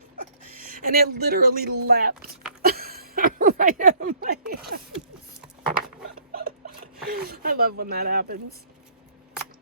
And it literally leapt right out of my hands. I love when that happens.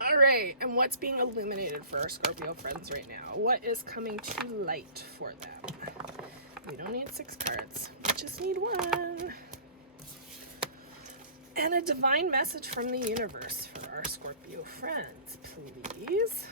Alright, and what's being illuminated for our Scorpio friends right now? What is coming to light for them? We don't need 6 cards. We just need 1. And a divine message from the universe for our Scorpio friends, please.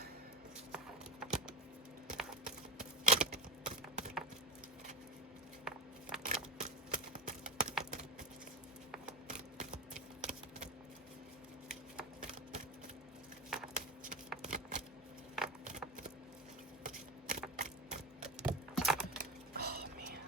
Oh, man.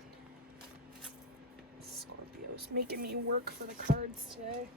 Scorpio's making me work for the cards today.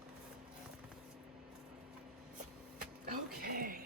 Okay.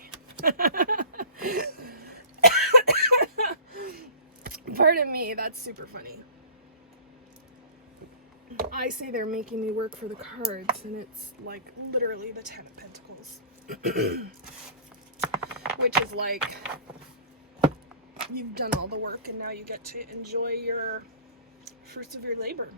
Pardon me, that's super funny. I say they're making me work for the cards, and it's like literally the 10 of Pentacles. Which is like, you've done all the work and now you get to enjoy your fruits of your labor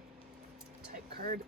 type card.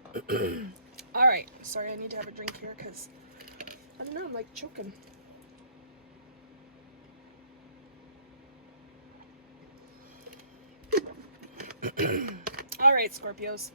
Alright, sorry, I need to have a drink here because, I don't know, I'm like choking. Alright, Scorpios.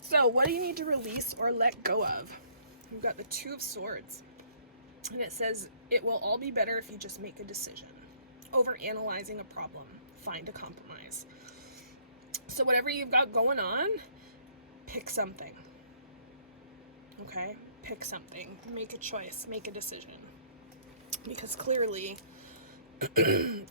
So, what do you need to release or let go of? You've got the 2 of Swords. And it says, it will all be better if you just make a decision. Over analyzing a problem, find a compromise. So whatever you've got going on, pick something. Okay? Pick something. Make a choice. Make a decision. Because clearly,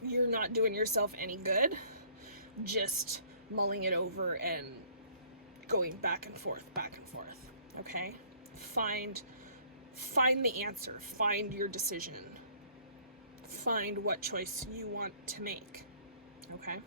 you're not doing yourself any good just mulling it over and going back and forth, okay? Find the answer, find your decision, find what choice you want to make, okay?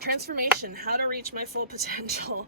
Transformation, how to reach my full potential.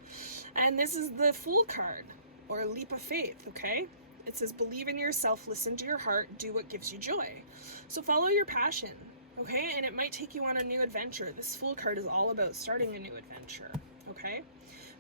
And this is the Fool card, or a leap of faith, okay? It says, believe in yourself, listen to your heart, do what gives you joy. So follow your passion. Okay, and it might take you on a new adventure. This Fool card is all about starting a new adventure, okay?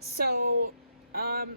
So,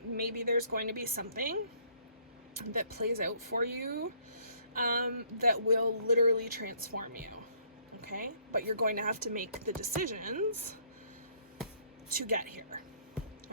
maybe there's going to be something that plays out for you that will literally transform you, okay? But you're going to have to make the decisions to get here,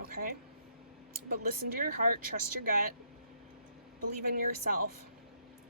okay? But listen to your heart, trust your gut, believe in yourself,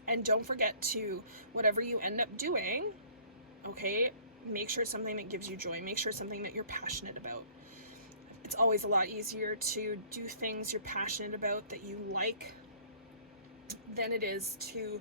and don't forget to, whatever you end up doing, okay, make sure it's something that gives you joy. Make sure it's something that you're passionate about. It's always a lot easier to do things you're passionate about, that you like, than it is to,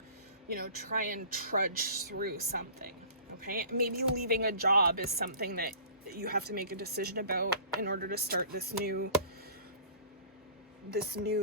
you know, try and trudge through something, okay? Maybe leaving a job is something that you have to make a decision about in order to start this new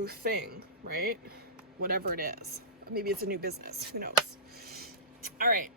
thing, right? Whatever it is, Maybe it's a new business. Who knows? All right.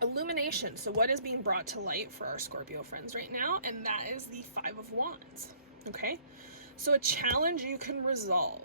Illumination. So what is being brought to light for our Scorpio friends right now? And that is the Five of Wands. Okay? So a challenge you can resolve.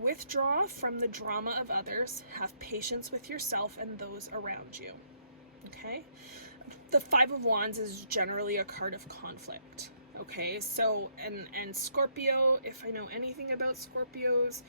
Withdraw from the drama of others. Have patience with yourself and those around you. Okay? The Five of Wands is generally a card of conflict. Okay? So, and Scorpio, if I know anything about Scorpios,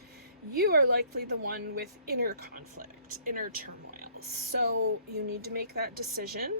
you are likely the one with inner conflict, inner turmoil. So you need to make that decision,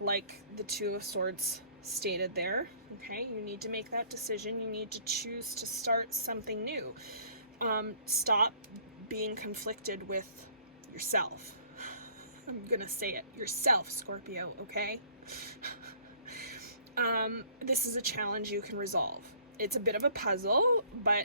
like the Two of Swords stated there. Okay, you need to make that decision. You need to choose to start something new. Stop being conflicted with yourself. I'm gonna say it, yourself, Scorpio, okay? This is a challenge you can resolve. It's a bit of a puzzle, but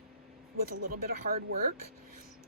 with a little bit of hard work,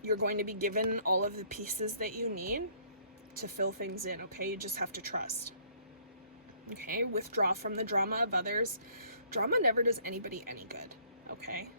you're going to be given all of the pieces that you need to fill things in, okay? You just have to trust. Okay, withdraw from the drama of others. Drama never does anybody any good, okay?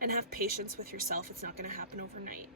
And have patience with yourself. It's not going to happen overnight,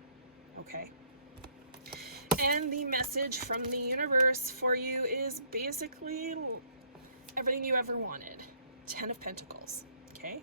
okay? And the message from the universe for you is basically everything you ever wanted. 10 of Pentacles, okay?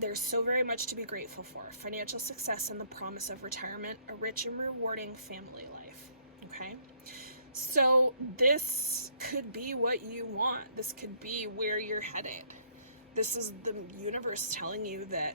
There's so very much to be grateful for. Financial success and the promise of retirement, a rich and rewarding family life, okay? So this could be what you want. This could be where you're headed. This is the universe telling you that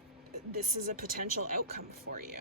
this is a potential outcome for you.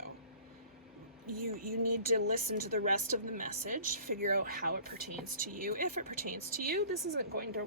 You need to listen to the rest of the message, figure out how it pertains to you. If it pertains to you, this isn't going to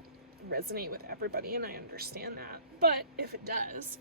resonate with everybody, and I understand that. But if it does,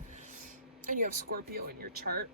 and you have Scorpio in your chart,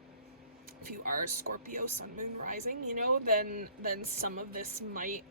if you are Scorpio, Sun, Moon, Rising, you know, then some of this might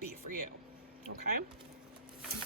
be for you, okay?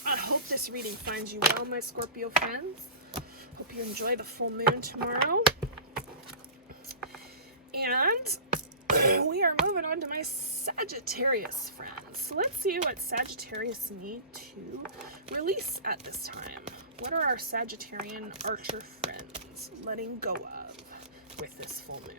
I hope this reading finds you well, my Scorpio friends. Hope you enjoy the full moon tomorrow. And we are moving on to my Sagittarius friends. So let's see what Sagittarius need to release at this time. What are our Sagittarian Archer friends letting go of with this full moon?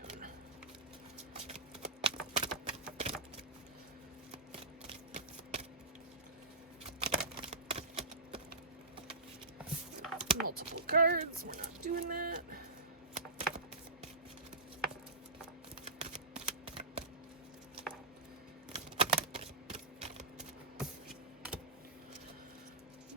Multiple cards, we're not doing that.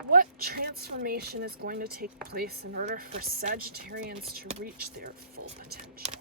What transformation is going to take place in order for Sagittarians to reach their full potential?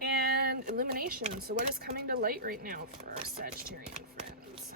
And illumination. So what is coming to light right now for our Sagittarian friends?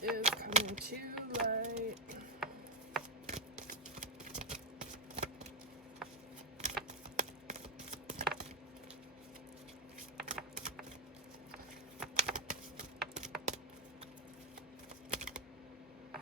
Is coming to light.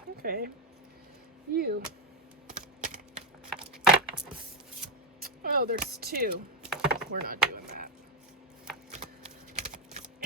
Okay, you. Oh, there's two. We're not doing that.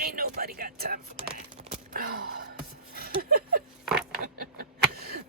Ain't nobody got time for that. Oh.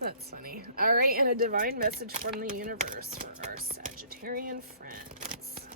That's funny. All right, and a divine message from the universe for our Sagittarian friends.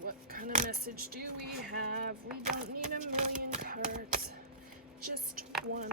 What kind of message do we have? We don't need a million cards, just one.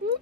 Whoop.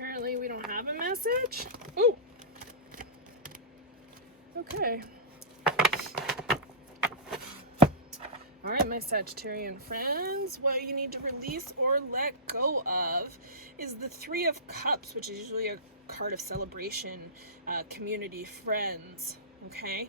Apparently we don't have a message. Oh! Okay. Alright, my Sagittarian friends, what you need to release or let go of is the Three of Cups, which is usually a card of celebration, community, friends, okay?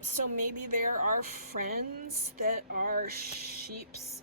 So maybe there are friends that are sheep's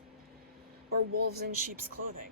or wolves in sheep's clothing,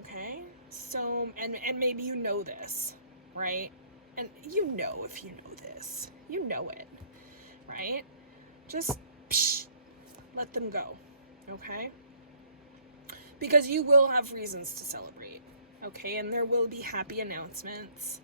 okay? So, and maybe you know this, right? And you know if you know this. You know it, right? Just let them go, okay? Because you will have reasons to celebrate, okay? And there will be happy announcements,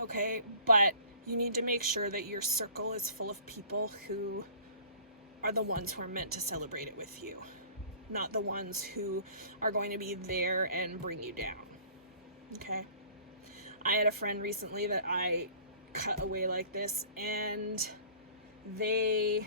okay? But you need to make sure that your circle is full of people who are the ones who are meant to celebrate it with you, not the ones who are going to be there and bring you down, okay? I had a friend recently that I cut away like this, and they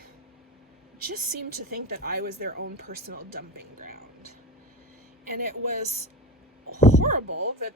just seemed to think that I was their own personal dumping ground. And it was horrible that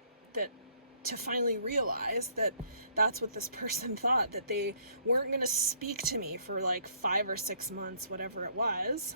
to finally realize that that's what this person thought, that they weren't going to speak to me for like 5 or 6 months, whatever it was.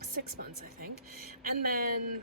6 months, I think. And then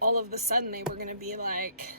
all of a sudden they were going to be like,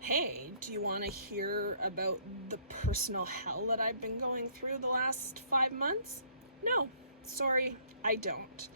hey, do you want to hear about the personal hell that I've been going through the last 5 months? No, sorry, I don't.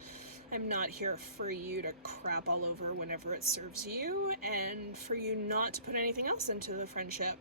I'm not here for you to crap all over whenever it serves you, and for you not to put anything else into the friendship.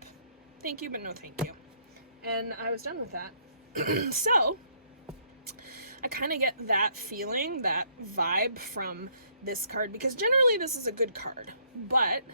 Thank you, but no thank you. And I was done with that. So, I kind of get that feeling, that vibe from this card, because generally this is a good card, but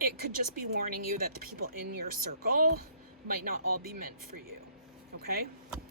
it could just be warning you that the people in your circle might not all be meant for you, okay?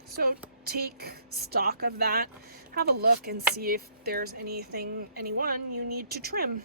So take stock of that, have a look and see if there's anyone you need to trim.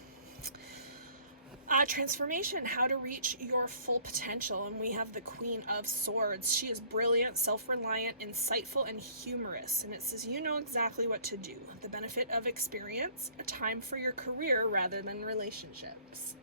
Transformation, how to reach your full potential, and we have the Queen of Swords. She is brilliant, self-reliant, insightful, and humorous, and it says you know exactly what to do. The benefit of experience, a time for your career rather than relationships.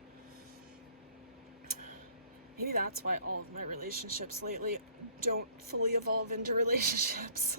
Maybe that's why all of my relationships lately don't fully evolve into relationships.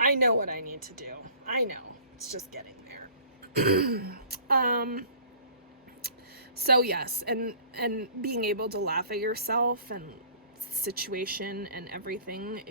I know what I need to do. I know. It's just getting there. So yes, and being able to laugh at yourself and situation and everything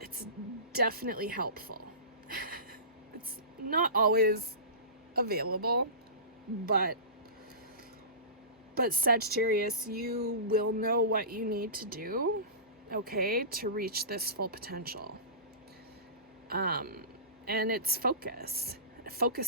it's definitely helpful. It's not always available, but Sagittarius, you will know what you need to do, okay, to reach this full potential. And it's focus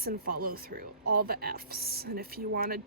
and follow through, all the F's. And if you want to,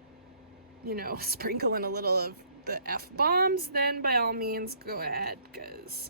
sprinkle in a little of the F-bombs, then by all means go ahead, because,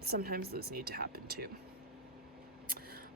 sometimes those need to happen too.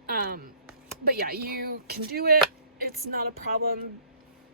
But yeah, you can do it. It's not a problem.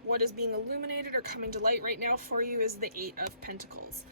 What is being illuminated or coming to light right now for you is the 8 of Pentacles.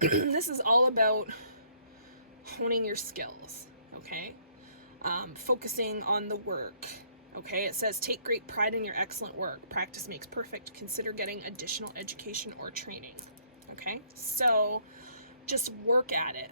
This is all about honing your skills, okay? Focusing on the work, okay? It says, take great pride in your excellent work. Practice makes perfect. Consider getting additional education or training, okay? So just work at it.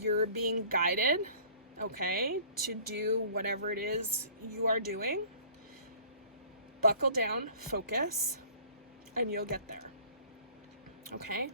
You're being guided, okay, to do whatever it is you are doing. Buckle down, focus, and you'll get there, okay?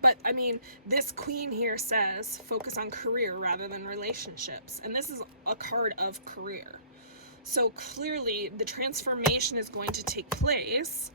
But, I mean, this queen here says focus on career rather than relationships. And this is a card of career. So clearly the transformation is going to take place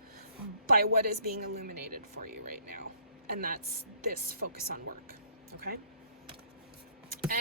by what is being illuminated for you right now. And that's this focus on work, okay?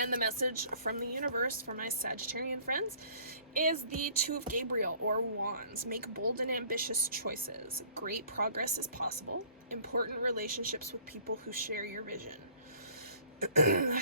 And the message from the universe for my Sagittarian friends is the 2 of Gabriel, or Wands. Make bold and ambitious choices. Great progress is possible. Important relationships with people who share your vision.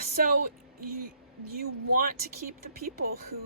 So you want to keep the people who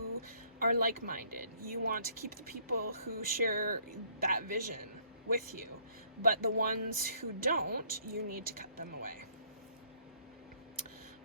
are like-minded. You want to keep the people who share that vision with you. But the ones who don't, you need to cut them away.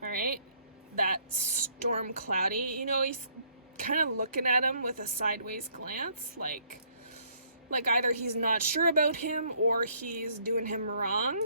All right? That storm cloudy, he's kind of looking at him with a sideways glance, like, Like either he's not sure about him or he's doing him wrong,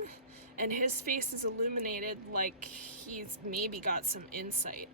and his face is illuminated like he's maybe got some insight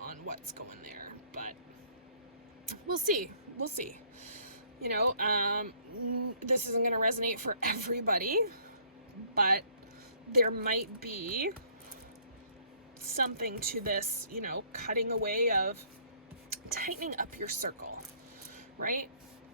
on what's going there. But we'll see. We'll see. You know, this isn't going to resonate for everybody, but there might be something to this, you know, cutting away of tightening up your circle, right?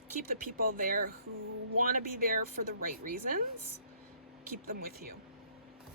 Keep the people there who want to be there for the right reasons. Keep them with you.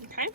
Okay?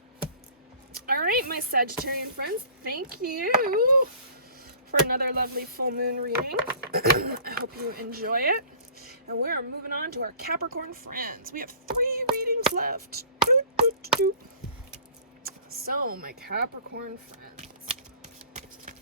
All right, my Sagittarian friends, thank you for another lovely full moon reading. I hope you enjoy it. And we're moving on to our Capricorn friends. We have 3 readings left. So, my Capricorn friends,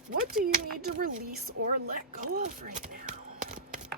what do you need to release or let go of right now?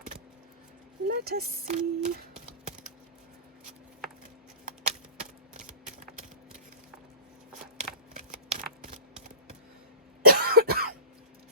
Let us see.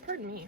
Pardon me.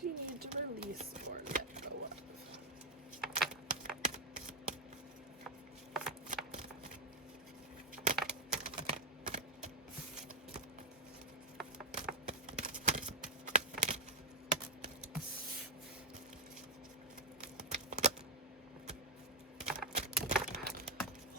Do you need to release or let go of?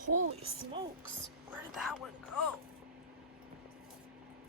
Holy smokes, where did that one go?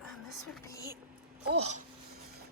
And this would be, oh,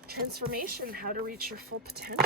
transformation, how to reach your full potential.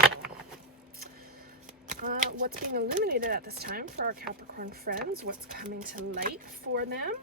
What's being illuminated at this time for our Capricorn friends? What's coming to light for them?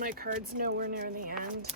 My card's nowhere near the end.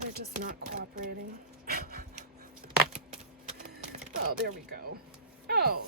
They're just not cooperating. Oh, there we go. Oh.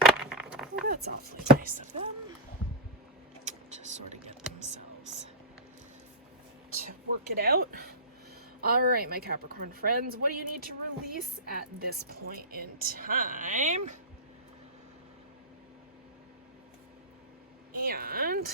Well, that's awfully nice of them. Just sort of get themselves to work it out. All right, my Capricorn friends, what do you need to release at this point in time? And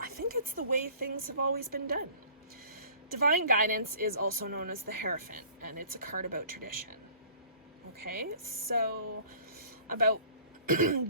I think it's the way things have always been done. Divine Guidance is also known as the Hierophant, and it's a card about tradition. Okay, so about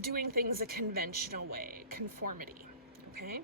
doing things a conventional way, conformity. Okay,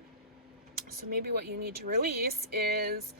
so maybe what you need to release is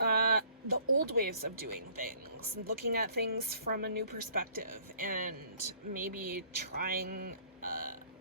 the old ways of doing things, looking at things from a new perspective, and maybe trying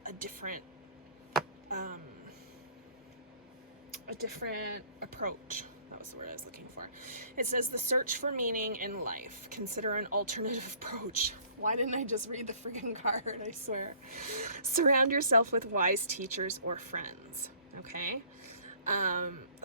a different approach. That was the word I was looking for. It says the search for meaning in life. Consider an alternative approach. Why didn't I just read the freaking card? I swear. Surround yourself with wise teachers or friends. Okay?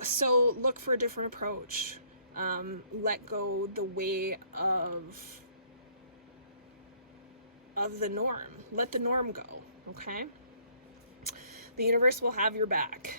So look for a different approach. Let go the way of the norm. Let the norm go. Okay? The universe will have your back.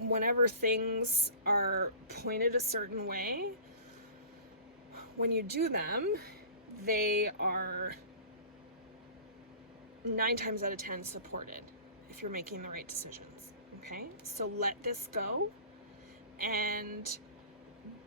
Whenever things are pointed a certain way, when you do them, they are 9 times out of 10 supported if you're making the right decisions. Okay? So let this go and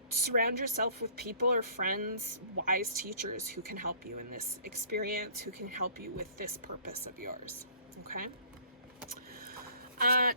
surround yourself with people or friends, wise teachers who can help you in this experience, who can help you with this purpose of yours. Okay?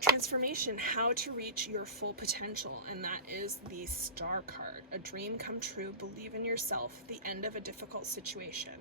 Transformation, how to reach your full potential, and that is the Star card. A dream come true, believe in yourself, the end of a difficult situation.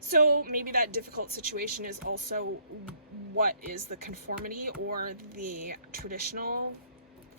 So maybe that difficult situation is also what is the conformity or the traditional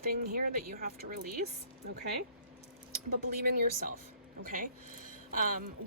thing here that you have to release, okay? but believe in yourself, okay?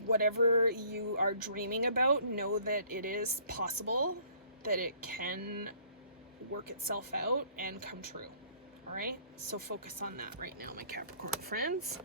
Whatever you are dreaming about, know that it is possible, that it can work itself out and come true. All right, so focus on that right now, my Capricorn friends.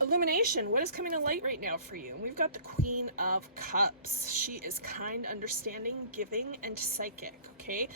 Illumination, what is coming to light right now for you? We've got the Queen of Cups. She is kind, understanding, giving, and psychic, okay?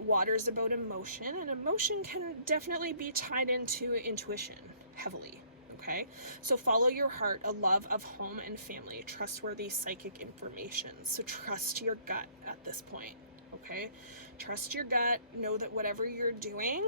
Water is about emotion, and emotion can definitely be tied into intuition heavily, okay? So follow your heart, a love of home and family, trustworthy psychic information. So trust your gut at this point, okay? Trust your gut. Know that whatever you're doing,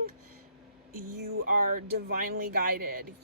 you are divinely guided.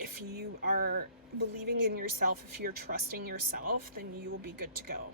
If you are believing in yourself, if you're trusting yourself, then you will be good to go.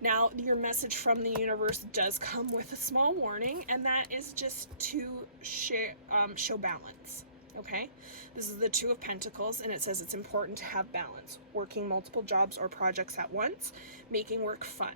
Now, your message from the universe does come with a small warning, and that is just to show balance, okay? This is the Two of Pentacles, and it says it's important to have balance, working multiple jobs or projects at once, making work fun.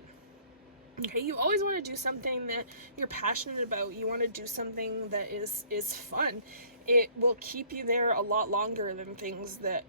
Okay, you always want to do something that you're passionate about. You want to do something that is fun. It will keep you there a lot longer than things that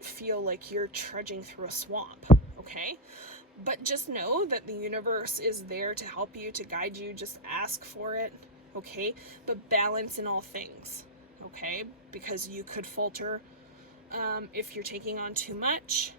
feel like you're trudging through a swamp, okay? But just know that the universe is there to help you, to guide you. Just ask for it, okay? But balance in all things, okay? Because you could falter if you're taking on too much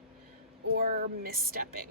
or misstepping.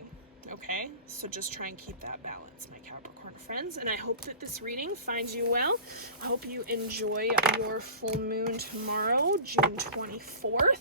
Okay, so just try and keep that balance, my Capricorn friends. And I hope that this reading finds you well. I hope you enjoy your full moon tomorrow, June 24th.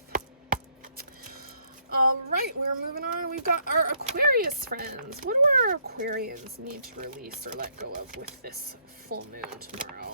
All right, we're moving on. We've got our Aquarius friends. What do our Aquarians need to release or let go of with this full moon tomorrow?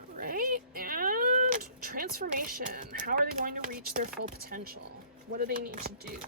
All right, and transformation. How are they going to reach their full potential? What do they need to do?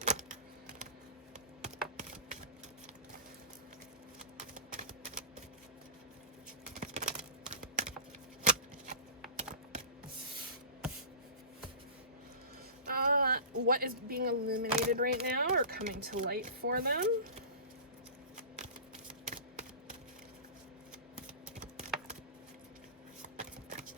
What is being illuminated right now or coming to light for them?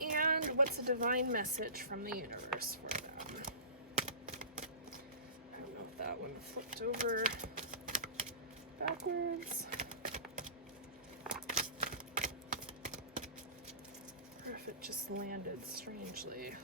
And what's a divine message from the universe for them? I don't know if that one flipped over backwards. Or if it just landed strangely.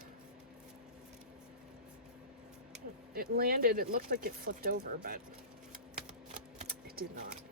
It landed, it looked like it flipped over, but it did not.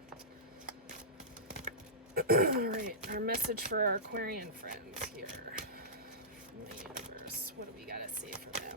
Alright, our message for our Aquarian friends here from the universe. What do we gotta say for them?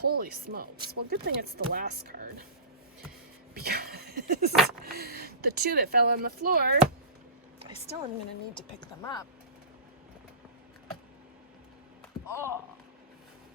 Holy smokes. Well, good thing it's the last card. Because the two that fell on the floor, I still am going to need to pick them up. Oh,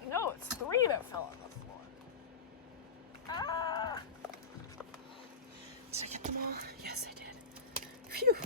no, it's three that fell on the floor. Ah! Did I get them all? Yes, I did. Phew.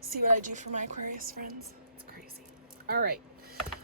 See what I do for my Aquarius friends? It's crazy. All right.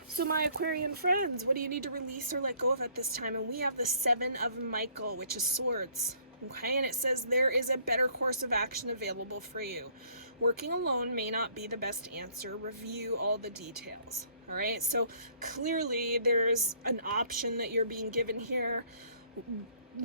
So my Aquarian friends, what do you need to release or let go of at this time? And we have the Seven of Michael, which is swords. Okay, and it says there is a better course of action available for you. Working alone may not be the best answer. Review all the details. All right, so clearly there's an option that you're being given here.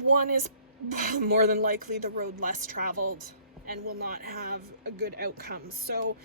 One is more than likely the road less traveled and will not have a good outcome. So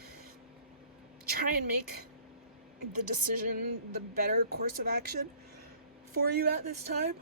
try and make the decision, the better course of action for you at this time.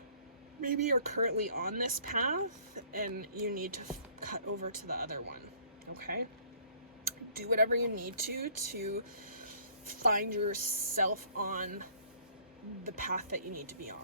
Maybe you're currently on this path and you need to cut over to the other one, okay? Do whatever you need to find yourself on the path that you need to be on.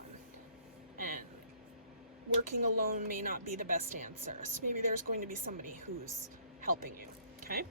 And working alone may not be the best answer. So maybe there's going to be somebody who's helping you, okay?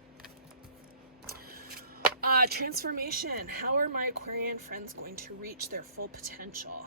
Transformation. How are my Aquarian friends going to reach their full potential?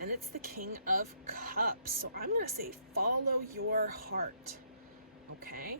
And it's the King of Cups. So I'm going to say follow your heart. Okay?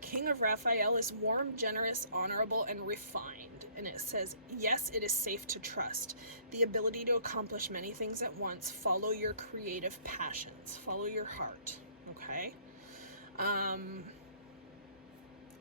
King of Raphael is warm, generous, honorable, and refined. And it says, yes, it is safe to trust. The ability to accomplish many things at once. Follow your creative passions. Follow your heart. Okay?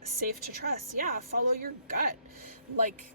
Safe to trust. Yeah, follow your gut. Like,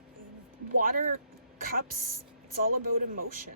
water cups, it's all about emotion,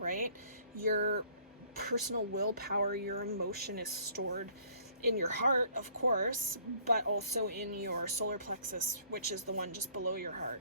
right? Your personal willpower, your emotion is stored in your heart, of course, but also in your solar plexus, which is the one just below your heart.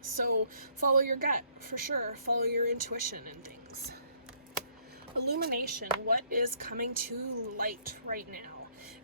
So follow your gut, for sure. Follow your intuition and things. Illumination. What is coming to light right now?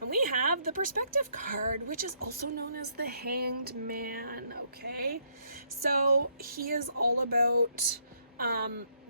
And we have the perspective card, which is also known as the Hanged Man, okay? So he is all about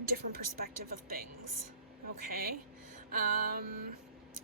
different perspective of things, okay?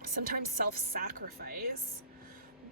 Sometimes self-sacrifice,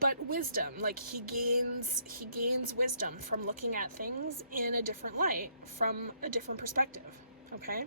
but wisdom. Like he gains wisdom from looking at things in a different light, from a different perspective, okay?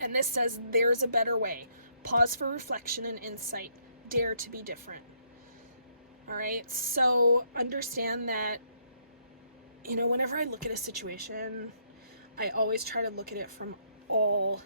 And this says, there's a better way. Pause for reflection and insight. Dare to be different. All right, so understand that, you know, whenever I look at a situation, I always try to look at it from all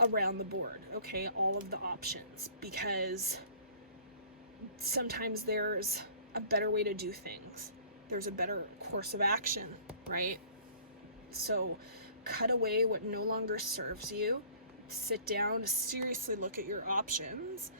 around the board, okay, all of the options, because sometimes there's a better way to do things. There's a better course of action, right? So cut away what no longer serves you. Sit down, seriously look at your options.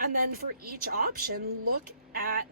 And then for each option, look at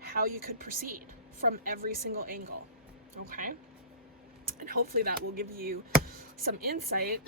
how you could proceed from every single angle, okay? And hopefully that will give you some insight.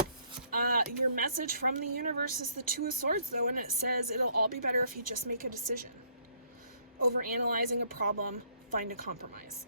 Your message from the universe is the Two of Swords, though, and it says it'll all be better if you just make a decision. Overanalyzing a problem, find a compromise.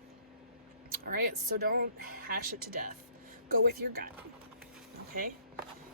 All right, so don't hash it to death. Go with your gut, okay?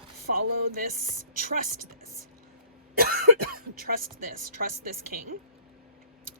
Follow this, trust this. Trust this king,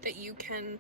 that you can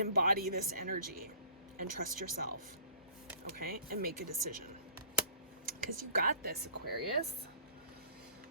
embody this energy and trust yourself, okay, and make a decision, because you got this, Aquarius.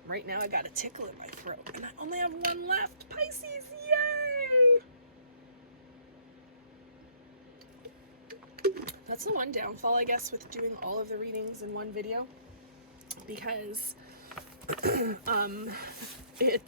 Right now I got a tickle in my throat and I only have one left. Pisces, yay! That's the one downfall, I guess, with doing all of the readings in one video, because it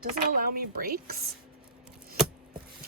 doesn't allow me breaks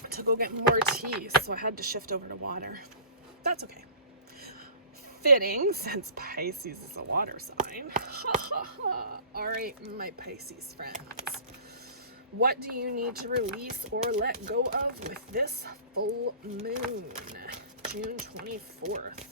to go get more tea, so I had to shift over to water. That's okay. Fitting, since Pisces is a water sign. Ha ha ha. Alright, my Pisces friends. What do you need to release or let go of with this full moon? June 24th.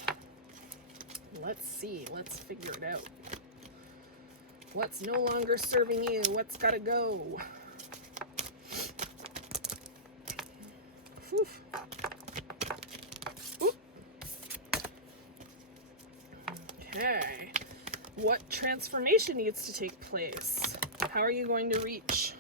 Let's see. Let's figure it out. What's no longer serving you? What's gotta go? Whew. Oop. Okay. What transformation needs to take place? How are you going to reach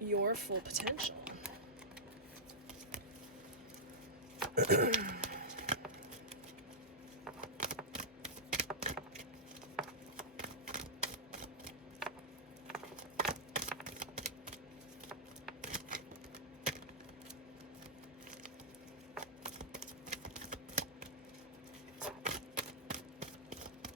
your full potential?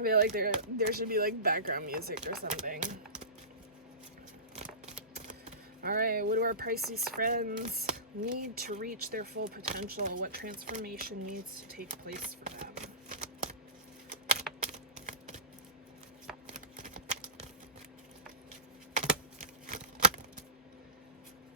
I feel like there should be like background music or something. Alright, what do our Pisces friends need to reach their full potential? What transformation needs to take place for them?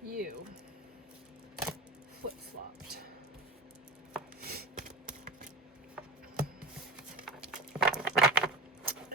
You flip-flopped.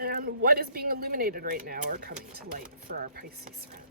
And what is being illuminated right now or coming to light for our Pisces friends?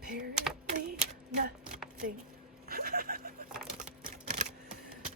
Apparently nothing.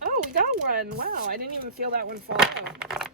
Oh, we got one. Wow, I didn't even feel that one fall out.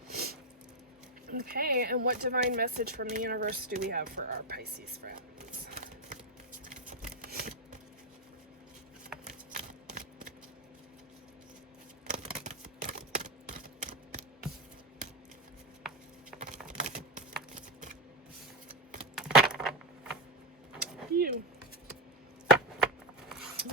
Okay, and what divine message from the universe do we have for our Pisces friends?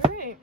Alright.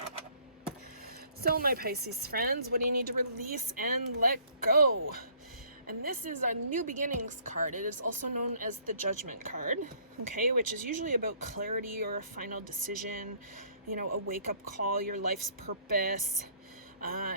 So, my Pisces friends, what do you need to release and let go? And this is a new beginnings card. It is also known as the Judgment card, okay, which is usually about clarity or a final decision, you know, a wake-up call, your life's purpose.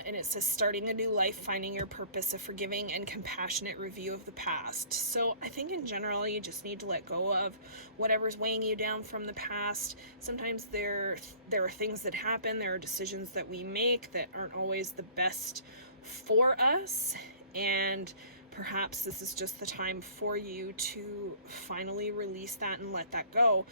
And it says starting a new life, finding your purpose, a forgiving and compassionate review of the past. So I think in general, you just need to let go of whatever's weighing you down from the past. Sometimes there are things that happen, there are decisions that we make that aren't always the best for us, and perhaps this is just the time for you to finally release that and let that go.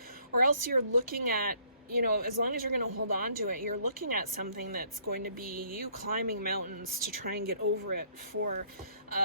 Or else you're looking at, you know, as long as you're going to hold on to it, you're looking at something that's going to be you climbing mountains to try and get over it for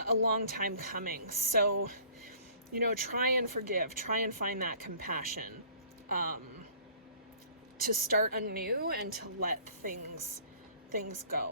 a long time coming. So, you know, try and forgive, try and find that compassion, to start anew and to let things go,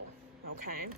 okay?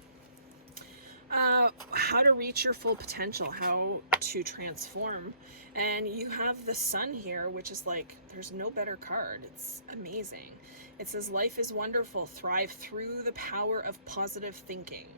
How to reach your full potential, how to transform. And you have the Sun here, which is like, there's no better card. It's amazing. It says, life is wonderful. Thrive through the power of positive thinking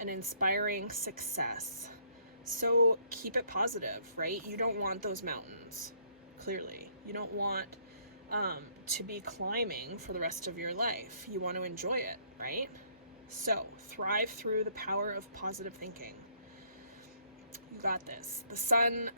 and inspiring success. So keep it positive, right? You don't want those mountains, clearly. You don't want to be climbing for the rest of your life. You want to enjoy it, right? So thrive through the power of positive thinking. You got this. The sun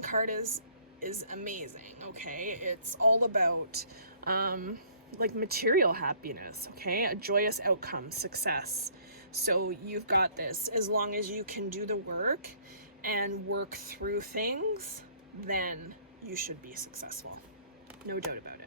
card is amazing, okay? It's all about like material happiness, okay? A joyous outcome, success. So you've got this. As long as you can do the work and work through things, then you should be successful. No doubt about it.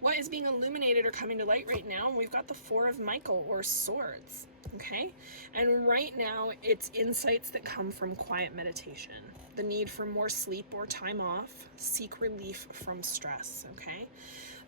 What is being illuminated or coming to light right now? We've got the Four of Michael, or Swords, okay? And right now, it's insights that come from quiet meditation, the need for more sleep or time off, seek relief from stress, okay?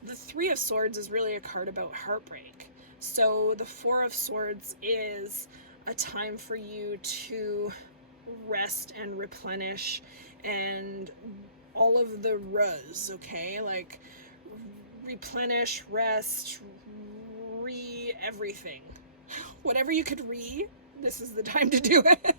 The Three of Swords is really a card about heartbreak. So the Four of Swords is a time for you to rest and replenish and all of the ruz, okay? Like, replenish, rest, everything. Whatever you could this is the time to do it.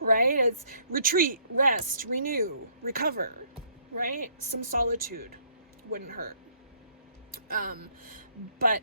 Right? It's retreat, rest, renew, recover, right? Some solitude wouldn't hurt. But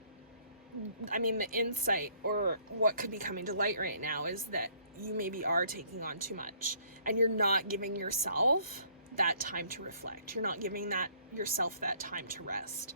I mean, the insight or what could be coming to light right now is that you maybe are taking on too much and you're not giving yourself that time to reflect. You're not giving yourself that time to rest.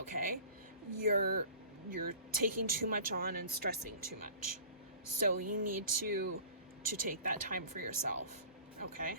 Okay? You're taking too much on and stressing too much. So you need to take that time for yourself. Okay?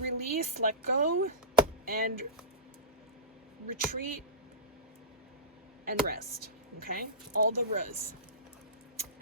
Release, let go, and retreat and rest. Okay? All the ruz.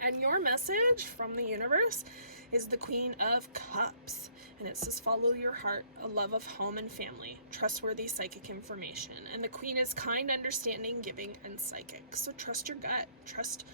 And your message from the universe is the Queen of Cups. And it says, follow your heart, a love of home and family, trustworthy psychic information. And the Queen is kind, understanding, giving, and psychic. So trust your gut. Trust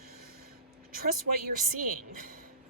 what you're seeing.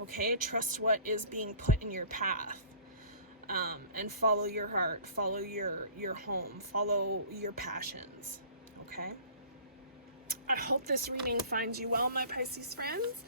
Okay? Trust what is being put in your path. And follow your heart. Follow your home. Follow your passions. Okay? I hope this reading finds you well, my Pisces friends.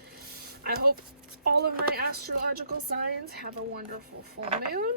I hope all of my astrological signs have a wonderful full moon.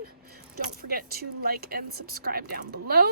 Don't forget to like and subscribe down below.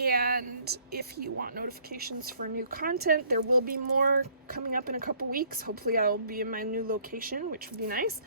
And if you want notifications for new content, there will be more coming up in a couple weeks. Hopefully I'll be in my new location, which would be nice.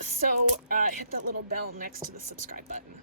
So hit that little bell next to the subscribe button.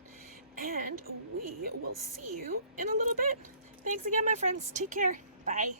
And we will see you in a little bit. Thanks again, my friends. Take care. Bye.